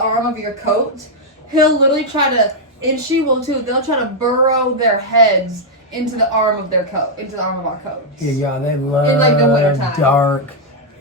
arm of your coat, he'll literally try to, and she will too, they'll try to burrow their heads into the arm of their coat, into the arm of our coats. Yeah, y'all, they love In, like, the wintertime. dark,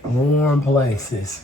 warm places.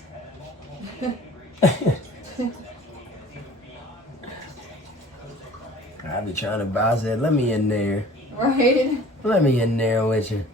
I be trying to buy it. Let me in there. Right? Let me in there with you.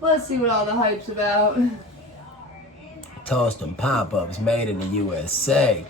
Let's see what all the hype's about. Toast and pop-ups made in the USA.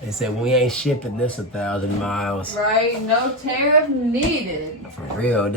They said we ain't shipping this 1,000 miles. Right? No tariff needed. For real.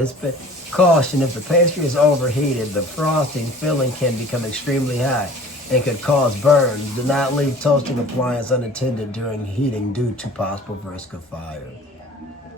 Caution, if the pastry is overheated, the frosting filling can become extremely hot and could cause burns. Do not leave toasting appliance unattended during heating due to possible risk of fire.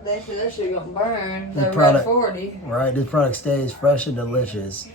They said that shit gonna burn. The The product- Red 40. Right, this product stays fresh and delicious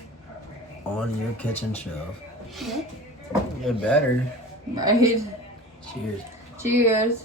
on your kitchen shelf. Yeah. It better. Right? Cheers. Cheers.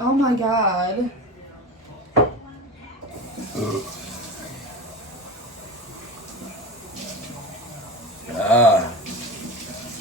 Oh my god.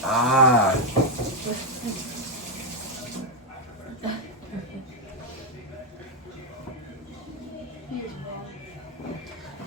Ah.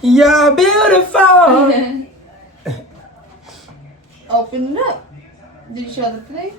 You're beautiful. Open it up. Did you show the thing?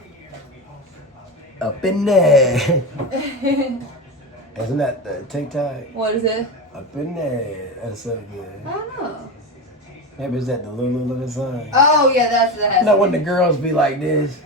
Up in there. Isn't that the TikTok? What is it? Up in there. That's so good. I don't know. Maybe it's that the Lululemon song. Oh yeah, that's that. You know when the girls be like this?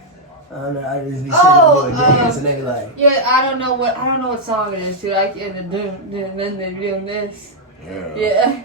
I don't know. I just be sitting Oh, doing dance and they be like, Yeah, I don't know what song it is, dude. I can't do then they're doing this. Yeah.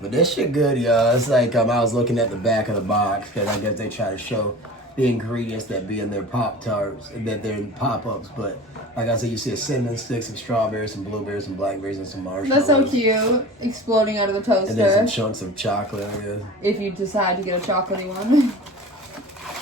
But this shit good, y'all. It's like I was looking at the back of the box because I guess they try to show the ingredients that be in their Pop-Tarts, that they're in pop-ups. But like I said, you see a cinnamon stick, some strawberries, some blueberries, some blackberries, and some marshmallows. That's so cute. Exploding out of the And then some toaster. chunks of chocolate, I guess. If you decide to get a chocolatey one.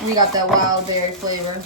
We got that wild berry flavor.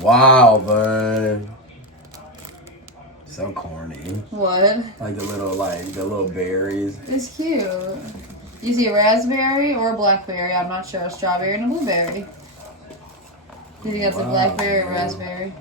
Wow, man. So corny. What? Like the little berries. It's cute. You see a raspberry or a blackberry? I'm not sure. A strawberry and a blueberry. Do you think that's a Wow, blackberry or man. raspberry?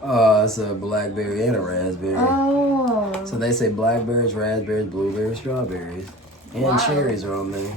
Oh, it's a blackberry and a raspberry. Oh. So they say blackberries, raspberries, blueberries, strawberries. And Wow. cherries are on there.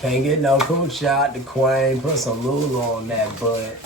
Can't get no cool shot to Queen. Put some Lulu on that butt.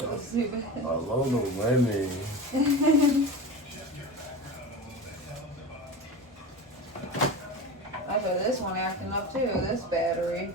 A Lulu women. So this one acting up too, this battery.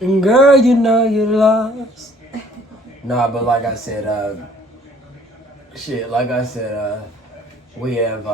Girl, you know you lost. Nah, but like I said, we have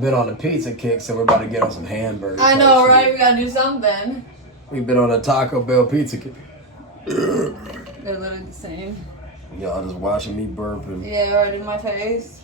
been on a pizza kick, so we're about to get on some hamburgers. I know, right? We gotta do something. We've been on a Taco Bell pizza kick. They're literally the same. Y'all just watching me burping. Yeah, right in my face.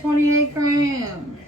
28 grams.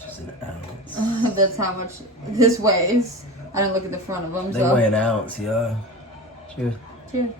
Just an ounce. That's how much this weighs. I didn't look at the front of them. They so. weigh an ounce, yeah. Cheers. Cheers.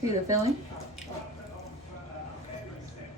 See the filling?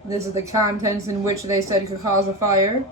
This is the contents in which they said could cause a fire.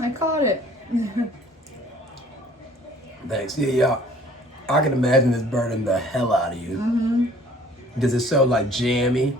I caught it. Thanks. Yeah, y'all. I can imagine this burning the hell out of you. Mm-hmm. Because it's so like jammy.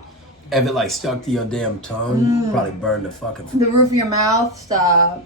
If it like stuck to your damn tongue, probably burn the fucking. The roof of your mouth. Stop.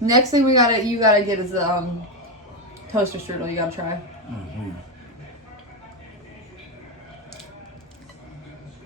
Next thing you gotta get is the toaster strudel. You gotta try. Mm-hmm.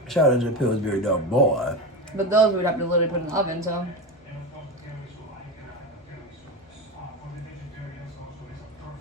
Shout out to the Pillsbury Dog Boy. But those we'd have to literally put in the oven, so.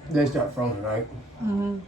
They start frozen, right? Mm-hmm.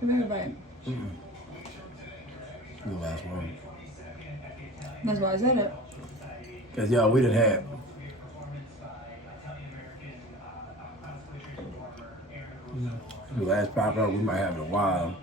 Give me a bite. Mm-mm. The last one. That's why I said it. Because, y'all, we done had. The last Pop-Tart we might have in a while.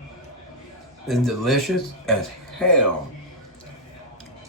It's delicious as hell.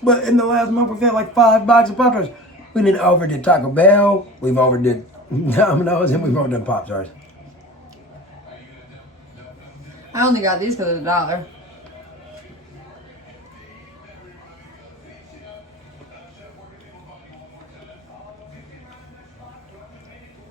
But in the last month, we've had like 5 boxes of Pop-Tarts. We didn't overdid Taco Bell. We've overdid Domino's, and we've overdone Pop-Tarts. I only got these because of $1.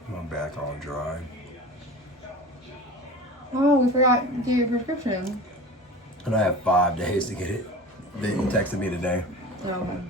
My back all dry. Oh, we forgot to give you a prescription. And I have 5 days to get it. They texted me today. Oh.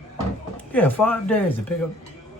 Yeah, 5 days to pick up.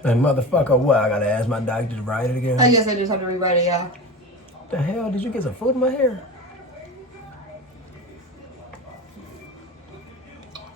And motherfucker, what? I gotta ask my doctor to write it again? I guess I just have to rewrite it, yeah. The hell? Did you get some food in my hair?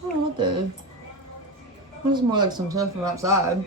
Oh, what the? This is more like some stuff from outside.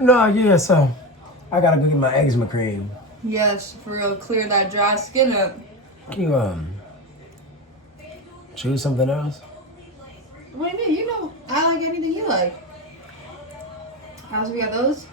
No, yeah, so I gotta go get my eczema cream. Yes, for real, clear that dry skin up. Can you, choose something else? What do you mean? You know, I like anything you like. How's we got those?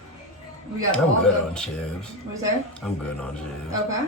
We got I'm all good the... on chips. What's that? I'm good on chips. Okay.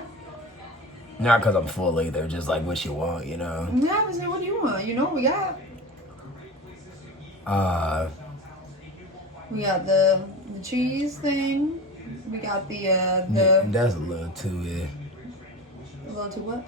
Not because I'm full either, just like what you want, you know? Yeah, I was saying, what do you want? You know what we got? We got the cheese thing. We got the That's a little too, a little too what?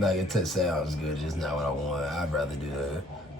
like it sounds good, just not what I want. I'd rather do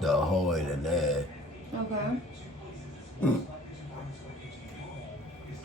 the Ahoy than that. Okay.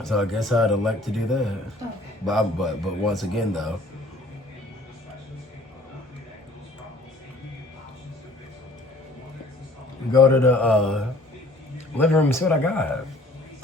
So I guess I'd elect to do that. Okay. But once again though, go to the living room and see what I got.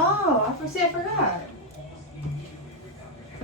Oh, I forgot.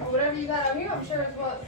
Whatever you got out here, I'm sure it's what.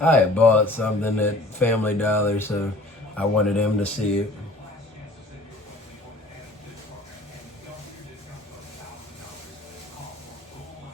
I had bought something at Family Dollar, so I wanted them to see it.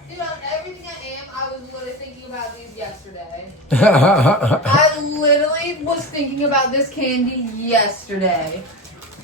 Dude, on everything I am, I was literally thinking about these yesterday. I literally was thinking about this candy yesterday.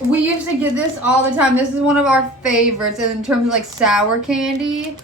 We used to get this all the time. This is one of our favorites. And in terms of like sour candy,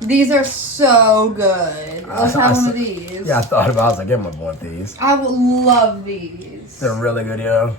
these are so good. Let's have one of these. Yeah, I thought about it. I was like, I'm gonna want these. I would love these. They're really good, yo.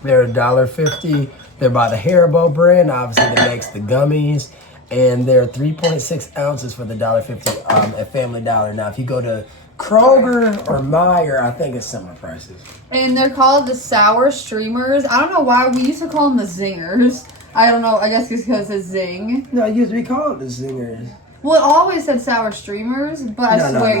They're $1.50. They're by the Haribo brand. Obviously, that makes the gummies. and they're 3.6 ounces for the $1.50 at Family Dollar. Now, if you go to Kroger or Meijer, I think it's similar prices. And they're called the sour streamers. I don't know why we used to call them the zingers. I don't know. I guess it's because it's zing. No, it used to be called the Zingers. Well, it always said sour streamers, but I swear it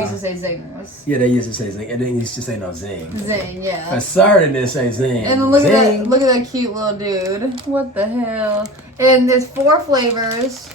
used to say zingers. Yeah, they used to say zing. It didn't used to say no zing. Zing, yeah. For certain, it say zing. And look at that cute little dude. What the hell? And there's 4 flavors: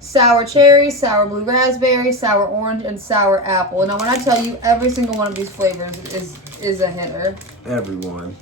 sour cherry, sour blue raspberry, sour orange, and sour apple. Now, when I tell you, every single one of these flavors is a hitter. Everyone.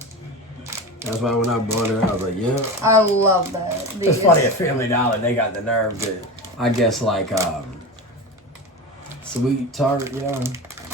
That's why when I bought it, I was like, yeah. I love that. It's funny at Family Dollar, they got the nerve to, I guess, like, sweet tart, you know?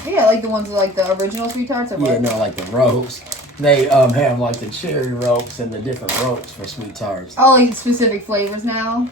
Yeah, like the ones with like the original sweet tarts or what? Yeah, no, like the ropes. They have like the cherry ropes and the different ropes for sweet tarts. Oh, like specific flavors now?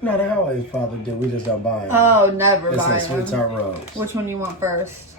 No, they always probably do. We just don't buy them. Oh, never It's buy like them. sweet tart ropes. Which one you want first?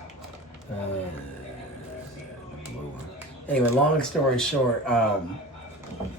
Anyway, long story short,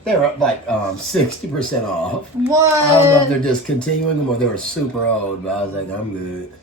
they were up like 60% off. What? I don't know if they're just continuing them or they were super old, but I was like, I'm good.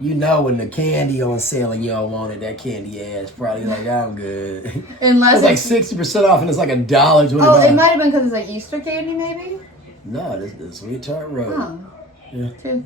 You know when the candy on sale and you don't want it, that candy ass probably like, I'm good. Unless it's like 60% off and it's like $1.25. Oh, it might have been because it's like Easter candy, maybe? No, this is sweet tart road. Oh. Yeah. Two.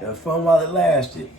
Have fun while it lasted.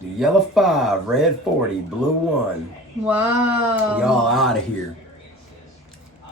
The yellow 5, red 40, blue 1. Wow. Y'all out of here.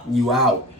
You out.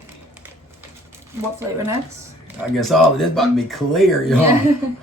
What flavor next? I guess all of this about to be clear, y'all. Yeah.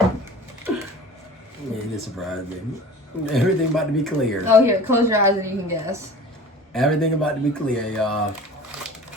Yeah, it surprised me. Everything about to be clear. Oh, here, close your eyes and you can guess. Everything about to be clear, y'all.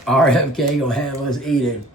RFK gonna have us eating.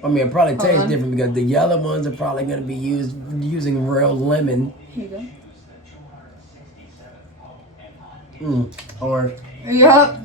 I mean, it probably tastes different because the yellow ones are probably gonna be using real lemon. Here you go. Or Yup.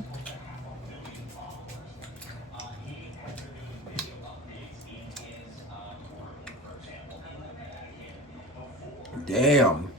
damn.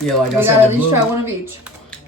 Yeah, like We I gotta said, at least try one of each.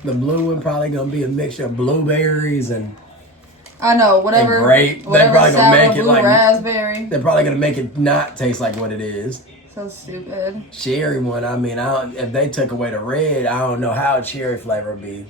the blue one probably gonna be a mixture of blueberries and I know, whatever. and grape. They're Whatever probably gonna sour make it blue like raspberry. they're probably gonna make it not taste like what it is. So stupid. Cherry one, I mean, if they took away the red, I don't know how cherry flavor would be.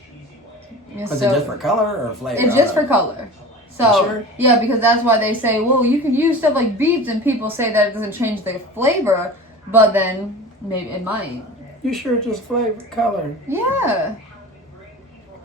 Yeah, Is it just for color or flavor? It's just for color. So, sure? yeah, because that's why they say, well, you can use stuff like beets, and people say that it doesn't change the flavor, but then maybe it might. You sure it's just flavor, color? Yeah.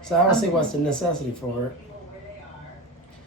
So I don't see what's the necessity for it.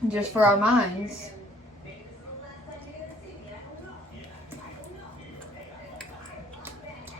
Just for our minds.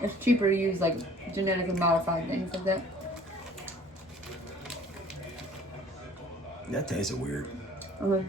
It's cheaper to use like genetically modified things like that. That tasted weird. Okay.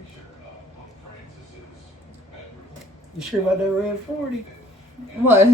You sure about that red 40? What?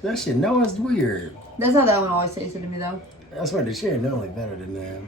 That shit, no, it's weird. That's how that one always tasted to me, though. I swear the cherry no like better than that.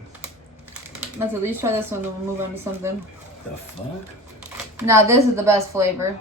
Let's at least try this one, then we'll move on to something. The fuck? Now, this is the best flavor.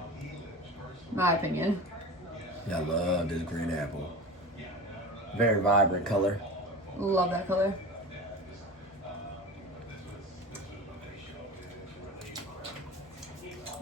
My opinion. Yeah, I love this green apple. Very vibrant color. Love that color.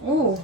Ooh.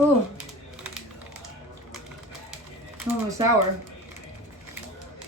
Ooh. Oh, sour.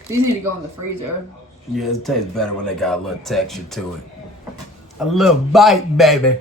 These need to go in the freezer. Yeah, it tastes better when they got a little texture to it. A little bite, baby.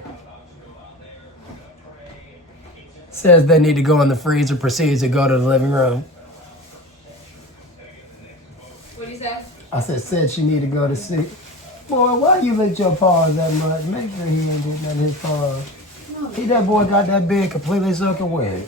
Says they need to go in the freezer, proceeds to go to the living room. What do you say? I said she need to go to sleep. Boy, why you lick your paws that much? Make sure he ain't doing nothing his paws. No. He, that boy got that bed completely soaking wet.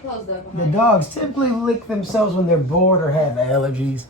Close that The dogs typically lick themselves when they're bored or have allergies.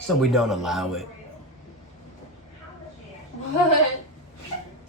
So we don't allow it. What?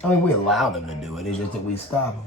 I mean, we allow them to do it. It's just that we stop them.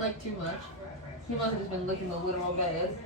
like too much. He must have just been licking the literal bed.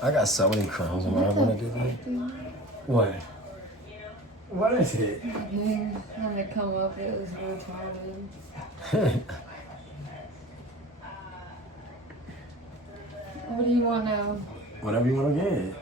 I got so many crumbs when I want to do that. What? What is it? When they come up, it was retarded. What do you want now? Whatever you want to get.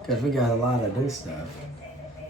Because we got a lot of new stuff.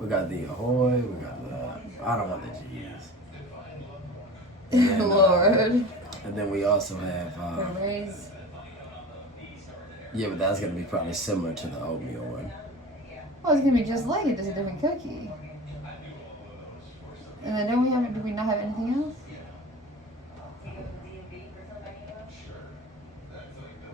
We got the Ahoy, we got the, I don't want the G's. Then, Lord. And then we also have, Berets. yeah, but that's going to be probably similar to the oatmeal one. Well, it's gonna be just like it, just a different cookie. And then do we not have anything else?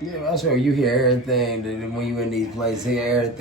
Yeah, that's where you hear everything when you in these places. Hear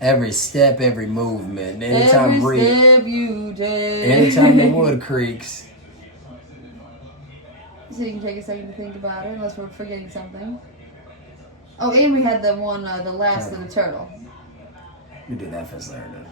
every step, every movement. Anytime Every step you take. anytime the wood creaks. So you can take a second to think about it, unless we're forgetting something. Oh, and we had the one, the last of the turtle. You did that for Saturday.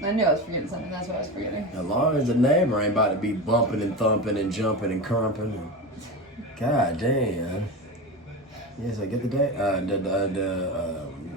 I knew I was forgetting something. That's what I was forgetting. As long as the neighbor ain't about to be bumping and thumping and jumping and crumping. God damn. Yeah, so get the day. I'm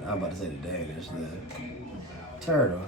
about to say the Danish. The turtle.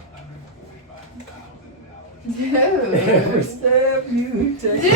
Dude. Every step you take. Dude.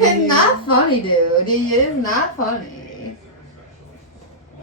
It's not funny, dude. It's not funny.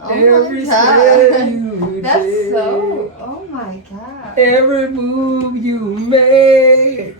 Oh Every my god. step you That's take. so. Oh my god. Every move you make.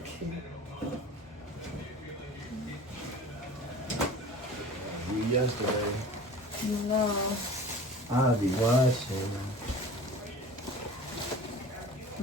You yesterday. No. I'll be watching.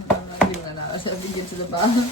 I'm not doing that. I just have to get to the bottom.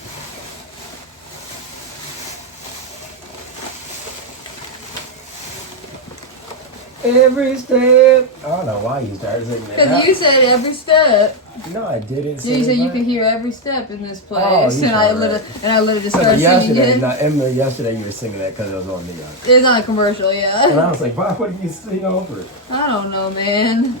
Every step. I don't know why you started singing that. Because you said every step. No, I didn't. You said you that. can hear every step in this place, Oh, you and I said literally just So started singing yesterday, it. not Emily, yesterday you were singing that because it was on the It's on a commercial, And yeah. I was like, why would you sing over it? I don't know, man.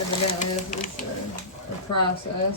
Evidently, this is a process.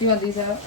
You want these out?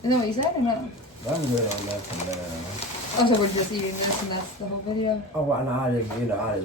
Is that what you said or no? I'm good on that for now. Oh, so we're just eating this and that's the whole video? Oh, well, no, I just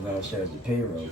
want to share the pay real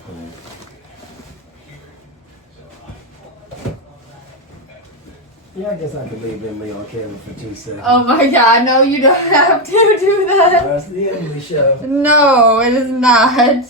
quick. Yeah, I guess I could leave Emily on camera for 2 seconds. Oh my god, no, you don't have to do that. That's the Emily show. No, it is not.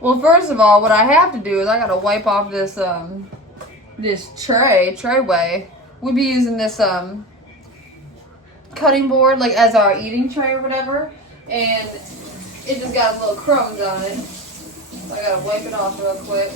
Well, first of all, what I have to do is I gotta wipe off this this trayway. We'd be using this cutting board like as our eating tray or whatever, and it just got little crumbs on it. So I gotta wipe it off real quick.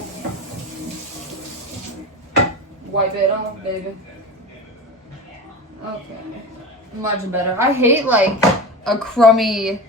Wipe it off, baby. Okay, much better. I hate like a crummy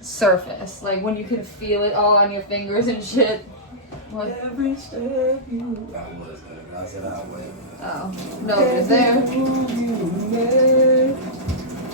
surface, like when you can feel it all on your fingers and shit. What? Every step you... I said I went. Oh, no, it's there.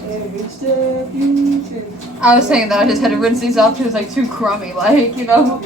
Every step you take. I was saying that I just had to rinse these off because it's like too crummy, like, you know.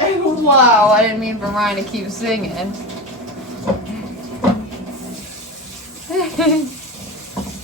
Wow, I didn't mean for Ryan to keep singing.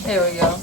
There we go.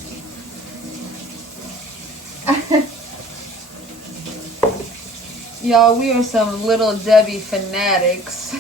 Y'all, we are some little Debbie fanatics.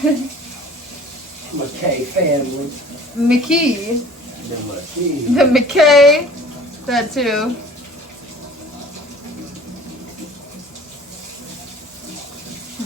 McKay family. McKee. The McKay. The McKay. That too.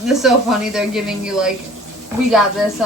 It's so funny. They're giving you like, we got this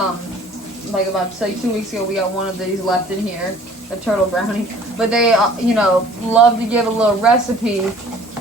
like about say 2 weeks ago. We got one of these left in here, a turtle brownie. But they, you know, love to give a little recipe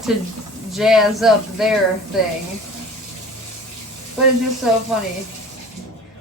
to jazz up their thing. But it's just so funny.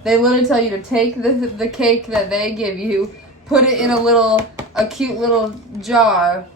They literally tell you to take the cake that they give you, put it in a cute little jar,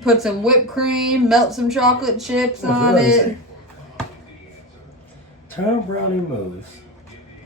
put some whipped cream, melt some chocolate chips on it. Turtle brownie mousse.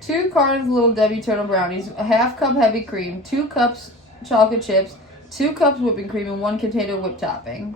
2 cartons Little Debbie Turtle Brownies, a half cup heavy cream, 2 cups chocolate chips, 2 cups whipping cream, and 1 container whipped topping.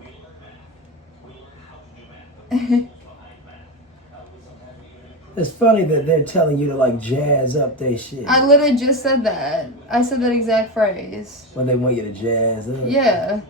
It's funny that they're telling you to like jazz up their shit. I literally just said that. I said that exact phrase. When they want you to jazz up. Yeah.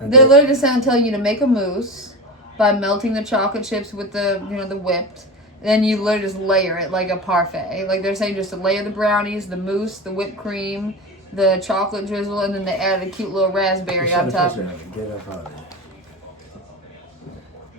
They're literally just telling you to make a mousse by melting the chocolate chips with the, the whipped. Then you literally just layer it like a parfait. Like they're saying just to layer the brownies, the mousse, the whipped cream, the chocolate drizzle, and then they added a cute little raspberry on top. Get up on it.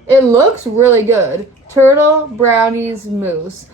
It looks really good. Turtle brownies mousse.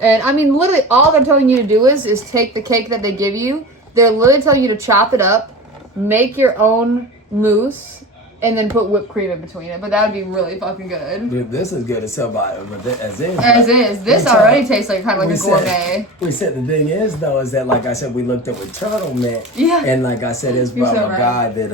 And I mean, literally all they're telling you to do is take the cake that they give you. They're literally telling you to chop it up, make your own mousse, and then put whipped cream in between it. But that would be really fucking good. Dude, this is good as somebody, but as is. As is. This already tastes like kind of like a gourmet. We said the thing is though is that like I said we looked up what turtle meant. Yeah. And like I said, it's about so a guy that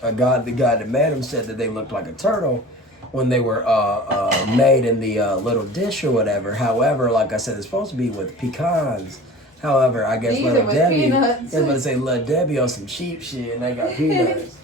the guy that made them said that they looked like a turtle when they were made in the little dish or whatever. However, like I said, it's supposed to be with pecans. However, I guess Little Debbie, I was going to say Little Debbie on some cheap shit and they got peanuts.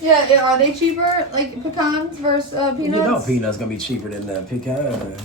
Yeah, are they cheaper, like pecans versus peanuts? You know peanuts going to be cheaper than the pecan.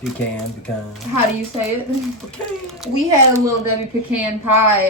Pecan. How do you say it? Pecan. We had a Little Debbie pecan pie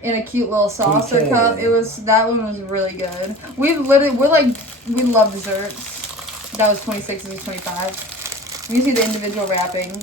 in a cute little saucer cup. That one was really good. We love desserts. That was 26 and 25. You see the individual wrapping.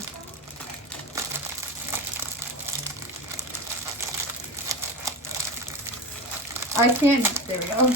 I can't. There we go.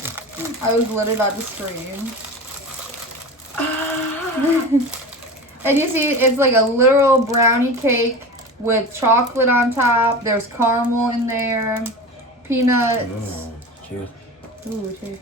I was literally about to scream. And you see, it's like a literal brownie cake with chocolate on top. There's caramel in there, peanuts. Cheers. Ooh, cheers.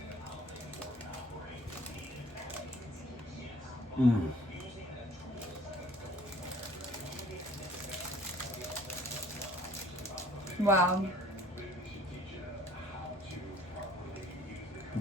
Wow.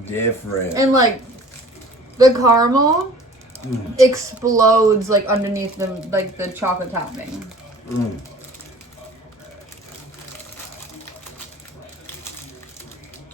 Different. And like the caramel explodes like underneath the chocolate topping.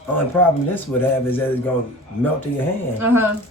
Only problem this would have is that it's gonna melt in your hand.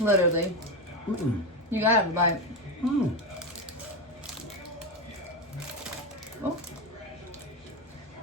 Literally. You gotta have a bite. Oh.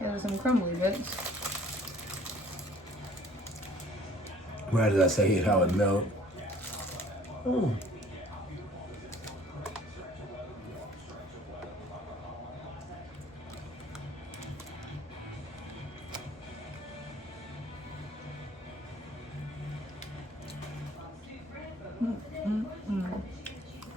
There's some crumbly bits. Where did I say it? How it melt?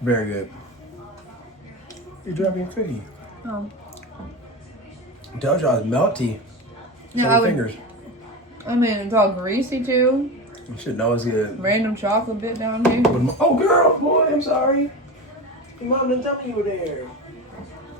Very good. You dropping your figgy. Oh. I told y'all it's melty. Yeah, Fingers. I mean, it's all greasy too. You should know it's good. Random chocolate bit down here. Oh, girl, boy, I'm sorry. Your mom didn't tell me you were there.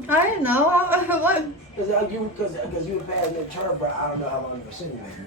I didn't know. What? Because you were passing that chart, but I don't know how long you were sitting there.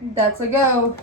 That's a go.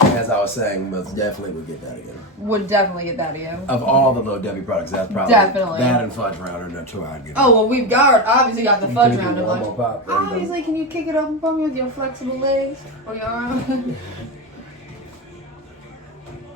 As I was saying, most definitely would get that again. Would definitely get that again. Of all the Little Debbie products, that's probably Definitely. that and fudge rounder. That's two I'd give. Oh well, we've obviously got the fudge round One lunch. more pop. There you go. Obviously, can you kick it open for me with your flexible legs or your arm?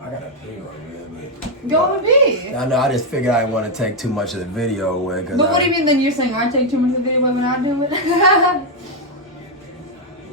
I got a pee right here. Go and pee. I know. I just figured I didn't want to take too much of the video away. But what do you mean? Then you're saying I take too much of the video when I do it?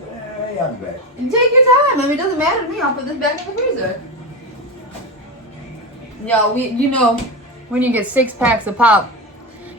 Hey, I'll be back. Take your time. I mean, it doesn't matter to me. I'll put this back in the freezer. Yo, when you get 6 packs of pop,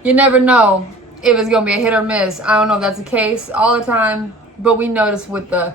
you never know if it's gonna be a hit or miss. I don't know if that's the case all the time, but we notice with the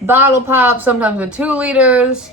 bottle pop, sometimes with 2 liters,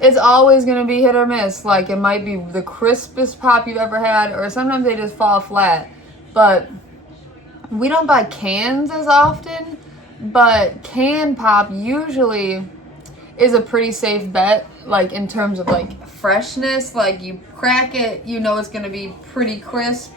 it's always gonna be hit or miss. Like it might be the crispest pop you've ever had, or sometimes they just fall flat. But we don't buy cans as often. But canned pop usually is a pretty safe bet, like in terms of like freshness. Like you crack it, you know it's gonna be pretty crisp.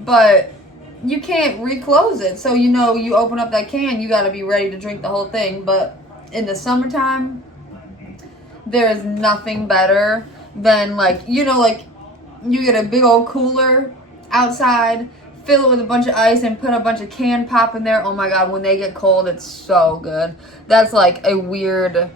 but you can't reclose it. So, you know, you open up that can, you got to be ready to drink the whole thing. But in the summertime, there is nothing better than, like, you know, like, you get a big old cooler outside, fill it with a bunch of ice, and put a bunch of can pop in there. Oh my God, when they get cold, it's so good. That's like a weird,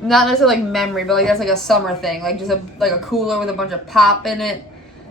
not necessarily like memory, but like that's like a summer thing. Like just a cooler with a bunch of pop in it,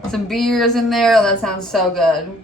some beers in there. Oh, that sounds so good.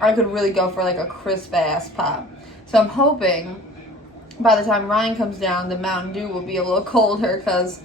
I could really go for like a crisp ass pop. So I'm hoping by the time Ryan comes down, the Mountain Dew will be a little colder, because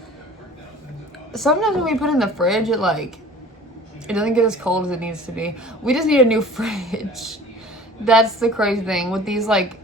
sometimes when we put it in the fridge, it doesn't get as cold as it needs to be. We just need a new fridge. That's the crazy thing with these like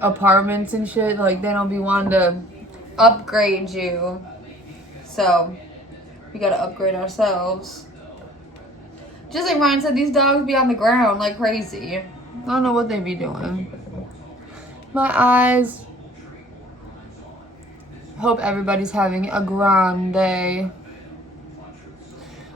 apartments and shit. Like they don't be wanting to upgrade you, so we gotta upgrade ourselves. Just like Ryan said, these dogs be on the ground like crazy. I don't know what they be doing. My eyes. Hope everybody's having a grand day.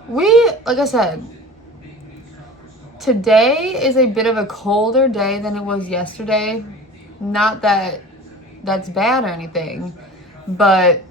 Like I said, today is a bit of a colder day than it was yesterday. Not that that's bad or anything, but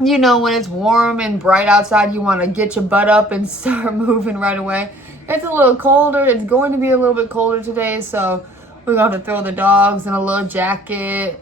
you know, when it's warm and bright outside, you want to get your butt up and start moving right away. It's a little colder. It's going to be a little bit colder today, so we're going to have to throw the dogs in a little jacket.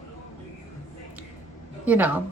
You know,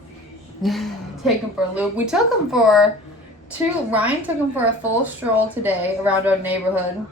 take them for a loop. We took them for Ryan took them for a full stroll today around our neighborhood.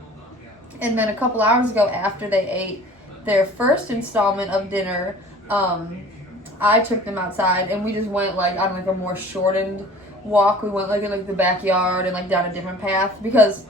And then a couple hours ago, after they ate their first installment of dinner, I took them outside and we just went like on like a more shortened walk. We went like in like the backyard and like down a different path, because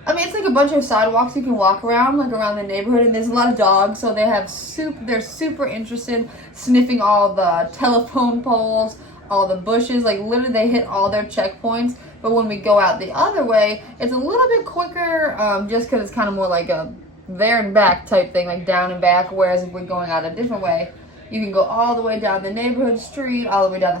I mean, it's like a bunch of sidewalks you can walk around, like around the neighborhood, and there's a lot of dogs, so they're super interested, sniffing all the telephone poles, all the bushes, like literally they hit all their checkpoints. But when we go out the other way, it's a little bit quicker, just because it's kind of more like a there and back type thing, like down and back, whereas if we're going out a different way, you can go all the way down the neighborhood street, all the way down the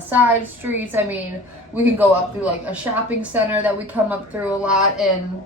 side streets. I mean, we can go up through like a shopping center that we come up through a lot, and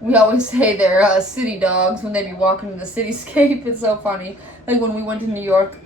we always say they're city dogs when they be walking in the cityscape. It's so funny. Like when we went to New York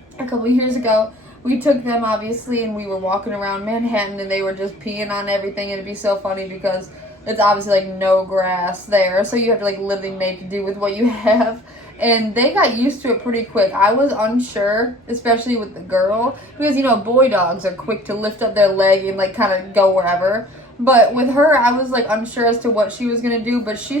a couple of years ago, we took them obviously, and we were walking around Manhattan, and they were just peeing on everything. And it'd be so funny because it's obviously like no grass there, so you have to like literally make do with what you have. And they got used to it pretty quick. I was unsure, especially with the girl, because you know boy dogs are quick to lift up their leg and like kind of go wherever. But with her, I was like unsure as to what she was gonna do, but she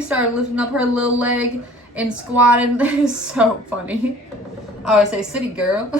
started lifting up her little leg and squatting. It's so funny. I always say city girl.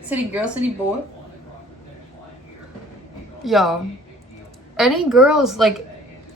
City girl, city boy. Yo, any girls, like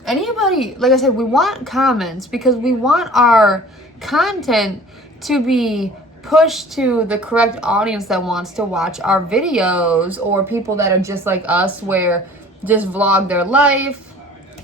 anybody, like I said, we want comments, because we want our content to be pushed to the correct audience that wants to watch our videos, or people that are just like us, where just vlog their life,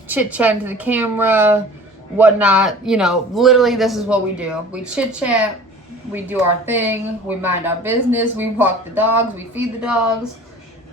chit chat to the camera, whatnot. You know, literally this is what we do. We chit chat, we do our thing, we mind our business, we walk the dogs, we feed the dogs.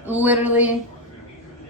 Literally,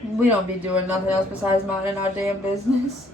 we don't be doing nothing else besides minding our damn business.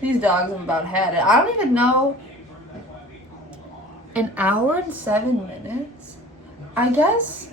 These dogs have about had it. I don't even know. An hour and 7 minutes? I guess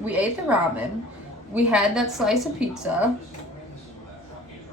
we ate the ramen. We had that slice of pizza.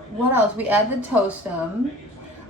What else? We had the toastum.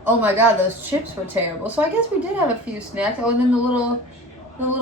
Oh my God, those chips were terrible. So I guess we did have a few snacks. Oh, and then the little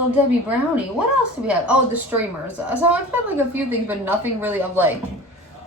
Debbie brownie. What else did we have? Oh, the streamers. So I've had like a few things, but nothing really of like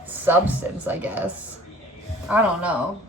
substance, I guess. I don't know.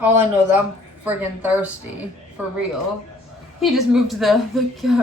All I know is I'm friggin' thirsty. For real. He just moved to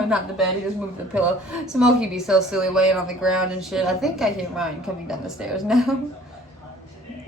not the bed, he just moved to the pillow. Smokey be so silly laying on the ground and shit. I think I hear Ryan coming down the stairs now.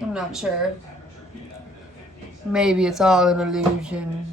I'm not sure. Maybe it's all an illusion.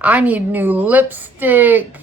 I need new lipstick.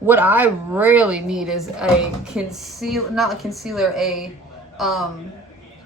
What I really need is a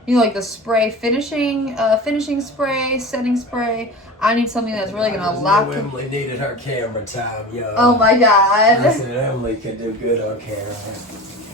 you know, like the spray finishing spray, setting spray. I need something that's really gonna lock it. Emily needed her camera time, yo. Oh my God. I said Emily could do good on camera.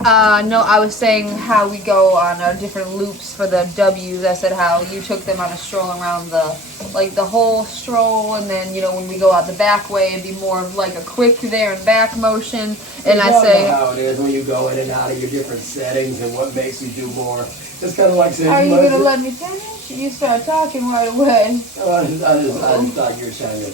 No, I was saying how we go on different loops for the W's. I said how you took them on a stroll around the whole stroll, and then, when we go out the back way, it'd be more of like a quick there and back motion. And I say, how it is when you go in and out of your different settings and what makes you do more. It's kind of like saying, are you going to let me finish? You start talking right away. I just thought you were trying to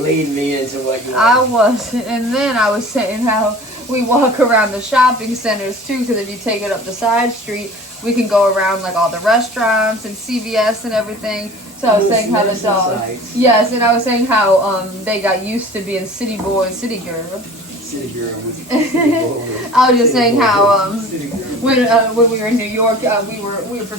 lead me into what you I wanted. was, and then I was saying how we walk around the shopping centers too, because if you take it up the side street, we can go around like all the restaurants and CVS and everything. So I was saying how the dogs, yes, and I was saying how they got used to being city boy, city girl. City girl with city boy. I was just saying how City girl. when we were in New York, we were for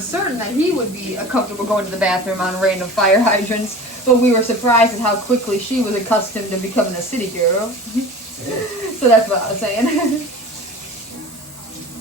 certain that he would be comfortable going to the bathroom on random fire hydrants, but we were surprised at how quickly she was accustomed to becoming a city girl. So that's what I was saying.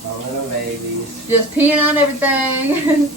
All little babies. Just peeing on everything.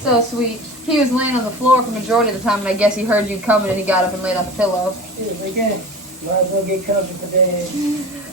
So sweet. He was laying on the floor for the majority of the time, and I guess he heard you coming, and he got up and laid on the pillow. Again, might as well get comfy today.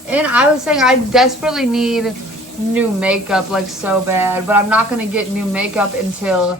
And I was saying I desperately need new makeup, like so bad, but I'm not going to get new makeup until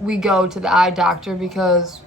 we go to the eye doctor, because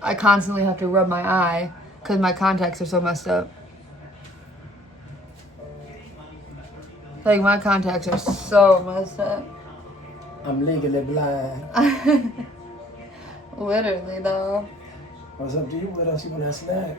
I constantly have to rub my eye because my contacts are so messed up. Like, my contacts are so messed up. I'm legally blind. Literally, though. What's up to you? What else you want to snack?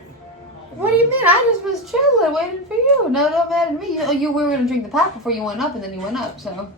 What do you mean? I just was chilling, waiting for you. No, it don't matter to me. You were going to drink the pop before you went up, and then you went up, so.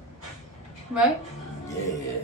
Right? Yeah.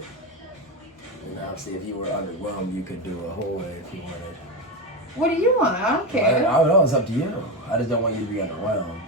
And obviously, if you were underwhelmed, you could do a whole if you wanted. What do you want? I don't care. I don't know. It's up to you. I just don't want you to be underwhelmed.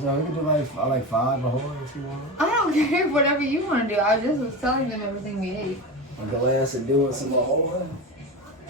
So we could do like 5 a whole if you want. I don't care, whatever you want to do. I just was telling them everything we ate. A glass of dew with some ahoy.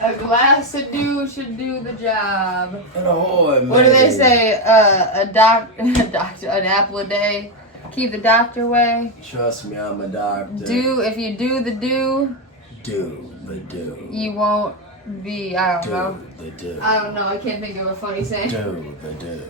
A glass of dew should do the job. An ahoy, man. What do they say? An apple a day. Keep the doctor away. Trust me, I'm a doctor. If you do the do. Do the do. You won't be, I don't know. Do the do. I don't know, I can't think of a funny saying. Do the do.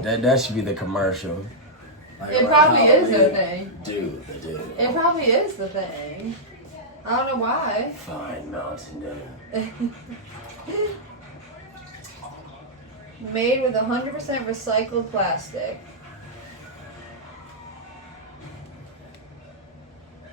That should be the commercial. Like, It probably is the thing. Do the do. It probably is the thing. I don't know why. Fine Mountain Dew. Made with 100% recycled plastic.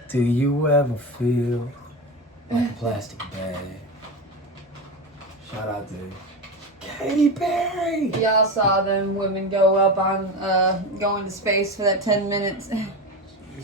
Do you ever feel like a plastic bag? Shout out to Katy Perry. Y'all saw them women go up on going to space for that 10 minutes.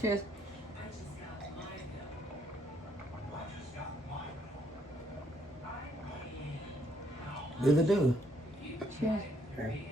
Cheers. Do the do. Cheers. Okay.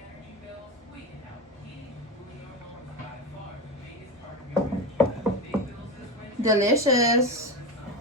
Delicious.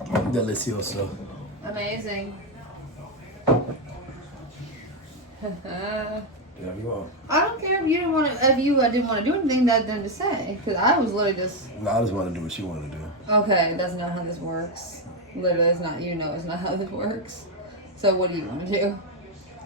Delicioso. Amazing. Yeah, you want. I don't care if you didn't want to. If you didn't want to do anything, that didn't to say. Because I was literally just. No, I just want to do what you want to do. Okay, that's not how this works. Literally, it's not. It's not how this works. So what do you want to do?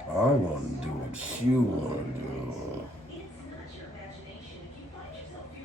I want to do what you want to do.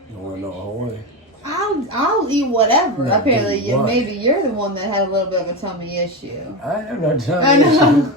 You want to know Hawaii? I'll eat whatever. No, Apparently, what? Maybe you're the one that had a little bit of a tummy issue. I have no time. I know.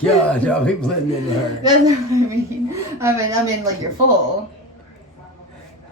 Yeah, y'all be putting in her. That's not what I mean. I mean, like you're full.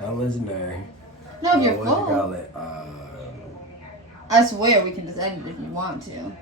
I'm listening. No, if you're What you full. call it? I swear we can just end it if you want to.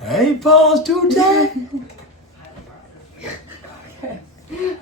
Hey, pause too tight. Okay.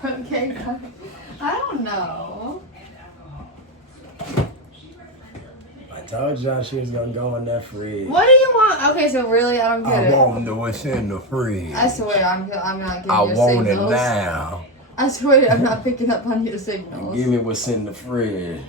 Okay. I don't know. I told y'all she was gonna go in that fridge. What do you want? Okay, so really, I don't get it. I want to what's in the fridge. I swear, I'm not getting I your want signals. it now. I swear, I'm not picking up on your signals. Give me what's in the fridge.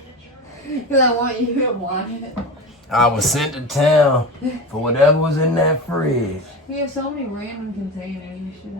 Because I want you to want it. I was sent to town for whatever was in that fridge. We have so many random containers. You should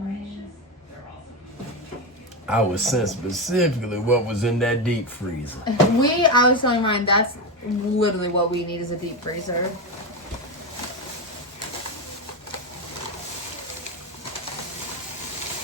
I was sent specifically what was in that deep freezer. I was telling Ryan, that's literally what we need is a deep freezer.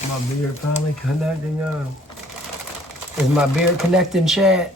My beard finally connecting up. Is my beard connecting, chat?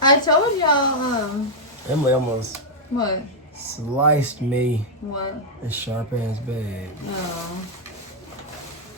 I told y'all, Emily almost what? sliced me. What? A sharp ass bag. Oh.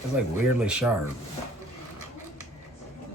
It's like weirdly sharp.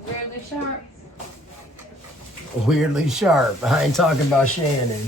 Weirdly sharp. Weirdly sharp. I ain't talking about Shannon.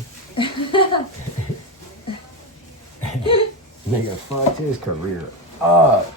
Nigga fucked his career up.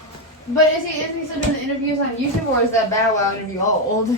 But is he still doing the interviews on YouTube, or is that Bow Wow interview old?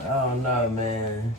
I don't know, man.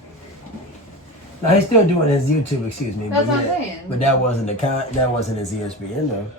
No, he's still doing his YouTube, excuse me. That's but what I'm saying. But that wasn't that wasn't his ESPN though.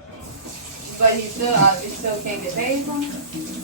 But he still can't get paid from it?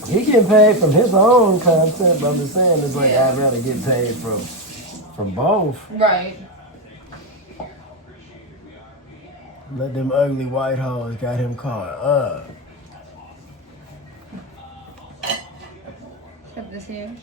He getting paid from his own content, but I'm just saying it's like Yeah. I'd rather get paid from both. Right. Let them ugly white hoes got him caught up. Got this here.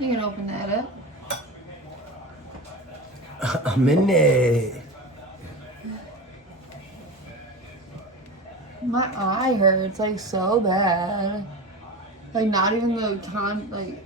You can open that up. I'm in there. My eye hurts like so bad. Like not even the like.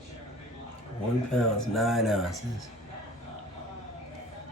1 pound, 9 ounces.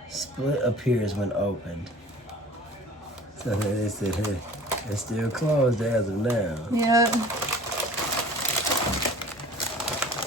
Split appears when opened. So it's still closed as of now. Yeah.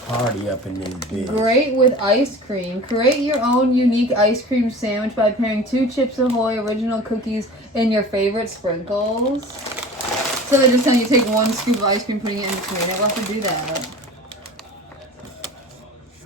Party up in this bitch. Great with ice cream. Create your own unique ice cream sandwich by pairing 2 Chips Ahoy original cookies and your favorite sprinkles. So they're just telling you take 1 scoop of ice cream, putting it in between it. We'll have to do that.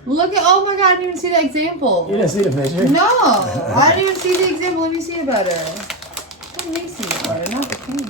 Look at, oh my god, I didn't even see the example. You didn't see the picture? No, I didn't even see the example. Let me see it better. Let me see it better, not the king.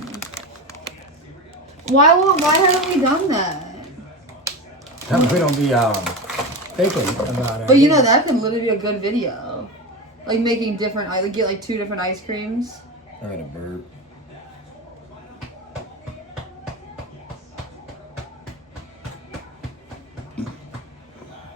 Why haven't we done that? We don't be thinking about it. But you know, that could literally be a good video. Like making different, like get like 2 different ice creams. I got a burp.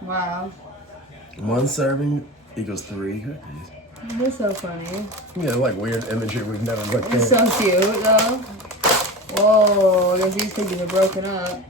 Wow. 1 serving equals 3 cookies. That's so funny. Yeah, like weird imagery we've never looked It's at. so cute, though. Whoa, I guess these cookies are broken up.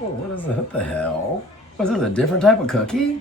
Oh, what is it? What the hell? Was this a different type of cookie?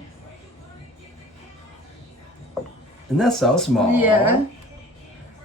And that's so small. Yeah.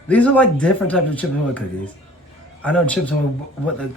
These are like different types of Chips Ahoy cookies. I know Chips Ahoy, what the...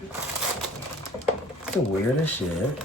It's the weirdest shit.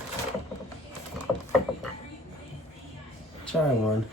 Try one.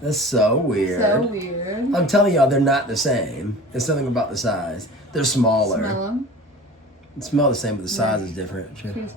That's so weird. So weird. I'm telling y'all, they're not the same. It's something about the size. They're smaller. Smell them. They smell the same, but the size is different. Cheers.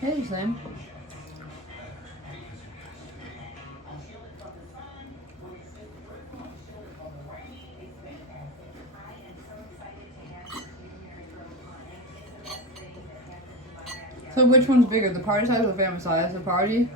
They're the same. So which one's bigger, the party size or the family size? The party?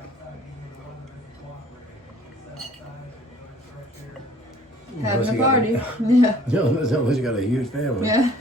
Having a party. Yeah. You got a huge family. Yeah.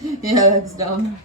Yeah, that's dumb.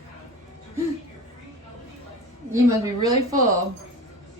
You must be really full.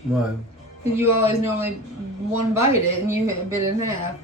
Why? Because you always normally one bite it and you hit a bit in half.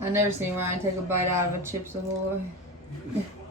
I've never seen Ryan take a bite out of a Chips Ahoy.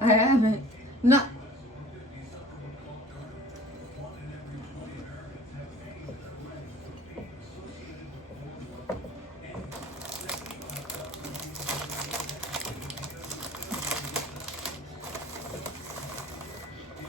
I haven't. Not.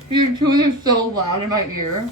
Your tune is so loud in my ear.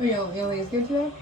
You don't think it's good today?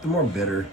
They're more bitter.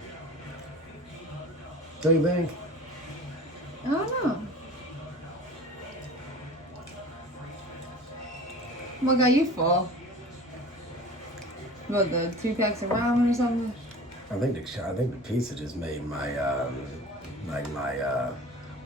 Don't you think? I don't know. Oh my god, you full. What, the 2 packs of ramen or something? I think the pizza just made my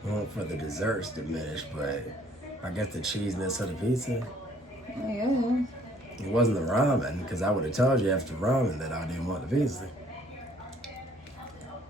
want for the desserts diminish, but I guess the cheesiness of the pizza. Yeah. It wasn't the ramen, because I would have told you after ramen that I didn't want the pizza.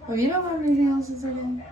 Well, you don't want anything else this again.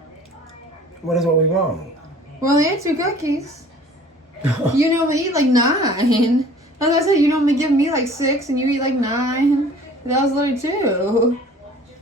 What is what we want? We only ate 2 cookies. You normally eat like 9. As I said, you normally give me like 6 and you eat like 9. That was literally 2.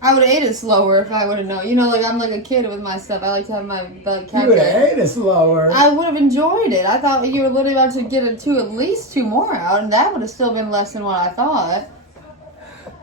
I would have ate it slower if I would have known. You know, like I'm like a kid with my stuff. I like to have my like. You would have ate it slower. I would have enjoyed it. I thought you were literally about to get at least 2 more out, and that would have still been less than what I thought.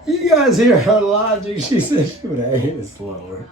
You guys hear her logic? She said she would have ate it slower.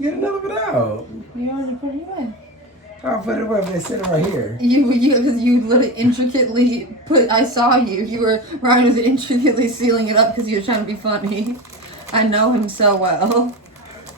Get another one out. You already put it away. I'll put it away. They sitting right here. Because you literally intricately put. I saw you. Ryan was intricately sealing it up because he was trying to be funny. I know him so well.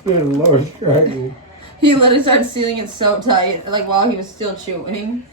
Good Lord, crazy. He literally started sealing it so tight, like while he was still chewing.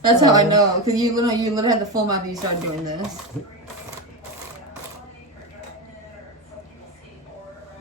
That's how I know, because you literally had the full mouth and you started doing this.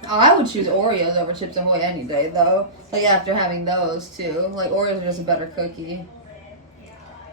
Oh, I would choose Oreos over Chips Ahoy any day, though. Like, after having those, too. Like, Oreos are just a better cookie.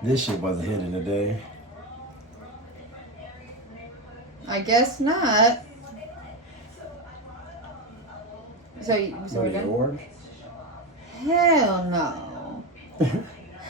This shit wasn't hitting today. I guess not. So we're done? Orange? Hell no.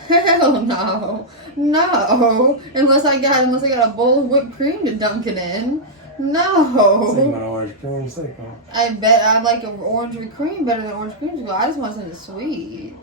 Hell no. No. Unless I got a bowl of whipped cream to dunk it in. No. So you want orange creamsicle? I bet I like an orange with cream better than orange creamsicle. I just want something sweet.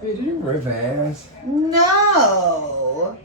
Hey, did you rip ass? No.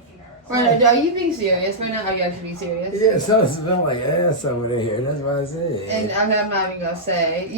Right, are you being serious right now? Are you actually being serious? Yeah, so it smelled like ass over there. That's what I said. And I'm not even gonna say.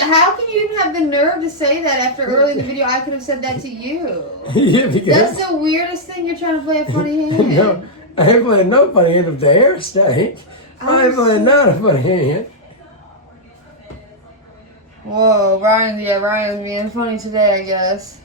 How can you even have the nerve to say that after early in the video? I could have said that to you. Yeah, because That's the weirdest thing. You're trying to play a funny hand. No, I ain't playing no funny hand if the hair stank. I ain't playing not a funny hand. Whoa, Ryan's being funny today, I guess.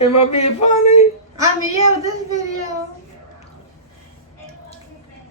Am I being funny? I mean, yeah, with this video.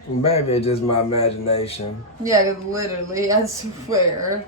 Maybe it's just my imagination. Yeah, literally, I swear.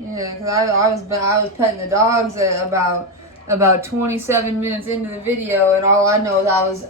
Yeah, because I was petting the dogs at about 27 minutes into the video, and all I know is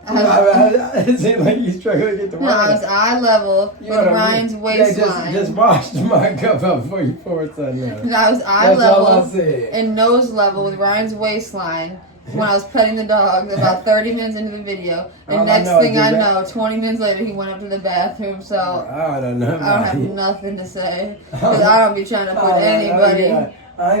It seemed like you struggling to get the word. I was eye level with Ryan's waistline. Just wash the mic up before you pour it something out. And I was eye That's level all I said. and nose level with Ryan's waistline when I was petting the dog about 30 minutes into the video. And All next I know thing is I you know, 20 minutes later, he went up to the bathroom. So I don't know. I don't have nothing to say because I don't be trying to put anybody. I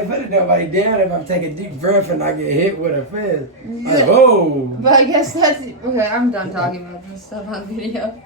ain't putting nobody down if I'm taking a deep breath and I get hit with a fist. Like, oh. But I guess that's okay. I'm done talking about this stuff on video.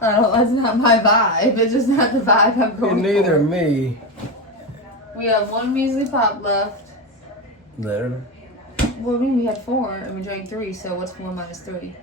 That's not my vibe. It's just not the vibe I'm going for. Neither me. We have 1 measly pop left. Literally. Well, we had 4 and we drank 3. So what's 4 minus 3?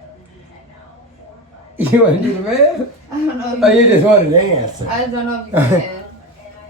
You want to do the math? I don't know. Oh, you just wanted the answer. I don't know if you can.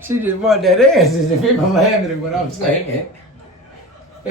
She just wanted that answer. The people laughing at what I'm saying. I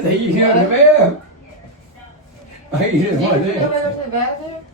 say, you hear the math? Oh, you just want Did you go that. to the bathroom?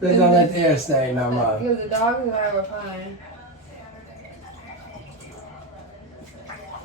Let's not let the air stain no more. Because the dogs and I were fine.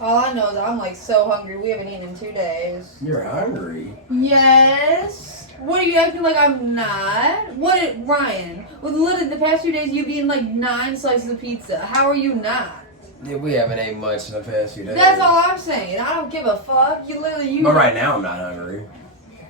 All I know is I'm like so hungry. We haven't eaten in 2 days. You're hungry. Yes. What are you acting like I'm not? Ryan? With literally the past few days, you've eaten like 9 slices of pizza. How are you not? Yeah, we haven't ate much in the past few days. That's all I'm saying. I don't give a fuck. But right now I'm not hungry.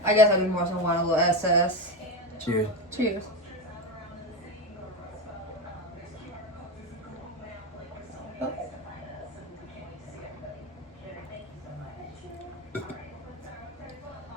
I guess I do more so want a little SS. Cheers. Cheers.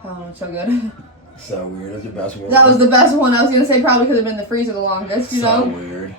Oh, it's so good. So weird. That's the best one. That was the best one. I was gonna say probably could have been in the freezer the longest. You know. So weird.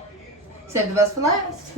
Save the best for last.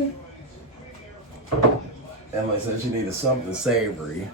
Emily said she needed something savory.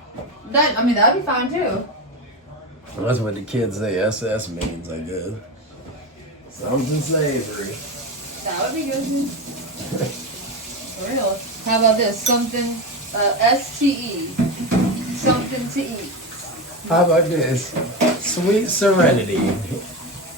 That'd be fine too. Well, that's what the kids say SS means, I guess. Something savory. That would be good. For real. How about this? Something, STE. Something to eat. How about this? Sweet Serenity.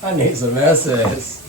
I need some SS.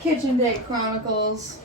Kitchen Date Chronicles.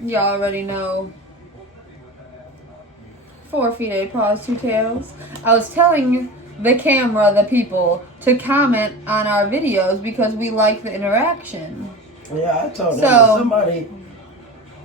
Y'all already know. 4 feet 8 paws 2 tails. I was telling the camera, the people, to comment on our videos because we like the interaction. Yeah, I told So- them somebody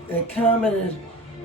that commented,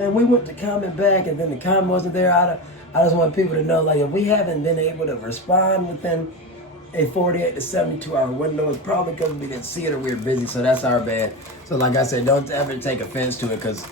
and we went to comment back, and then the comment wasn't there. I just want people to know, like, if we haven't been able to respond within a 48 to 72 hour window, it's probably because we didn't see it or we were busy, so that's our bad. So like I said, don't ever take offense to it, because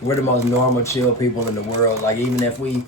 we're the most normal, chill people in the world. Like, even if we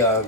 are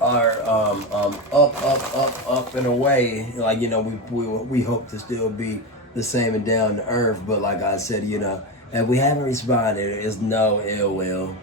up and away, like, you know, we hope to still be the same and down to earth. But like I said, you know, if we haven't responded, it's no ill will.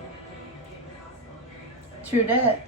True that.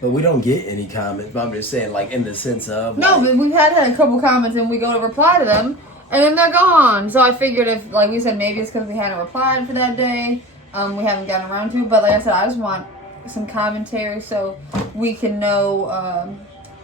But we don't get any comments. But I'm just saying, like, in the sense of, No, like, but we've had a couple comments and we go to reply to them and then they're gone. So I figured if, like we said, maybe it's because we hadn't replied for that day. We haven't gotten around to it. But like I said, I just want some commentary so we can know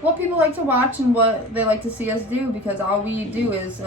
what people like to watch and what they like to see us do, because all we do is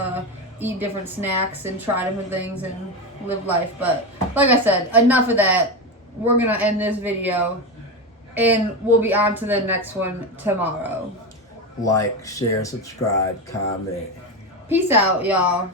eat different snacks and try different things and live life. But like I said, enough of that. We're going to end this video and we'll be on to the next one tomorrow. like, share, subscribe, comment. Peace out, y'all.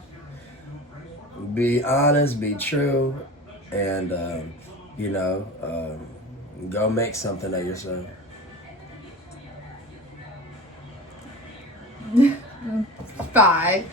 Be honest, be true, and you know, go make something of yourself. Bye.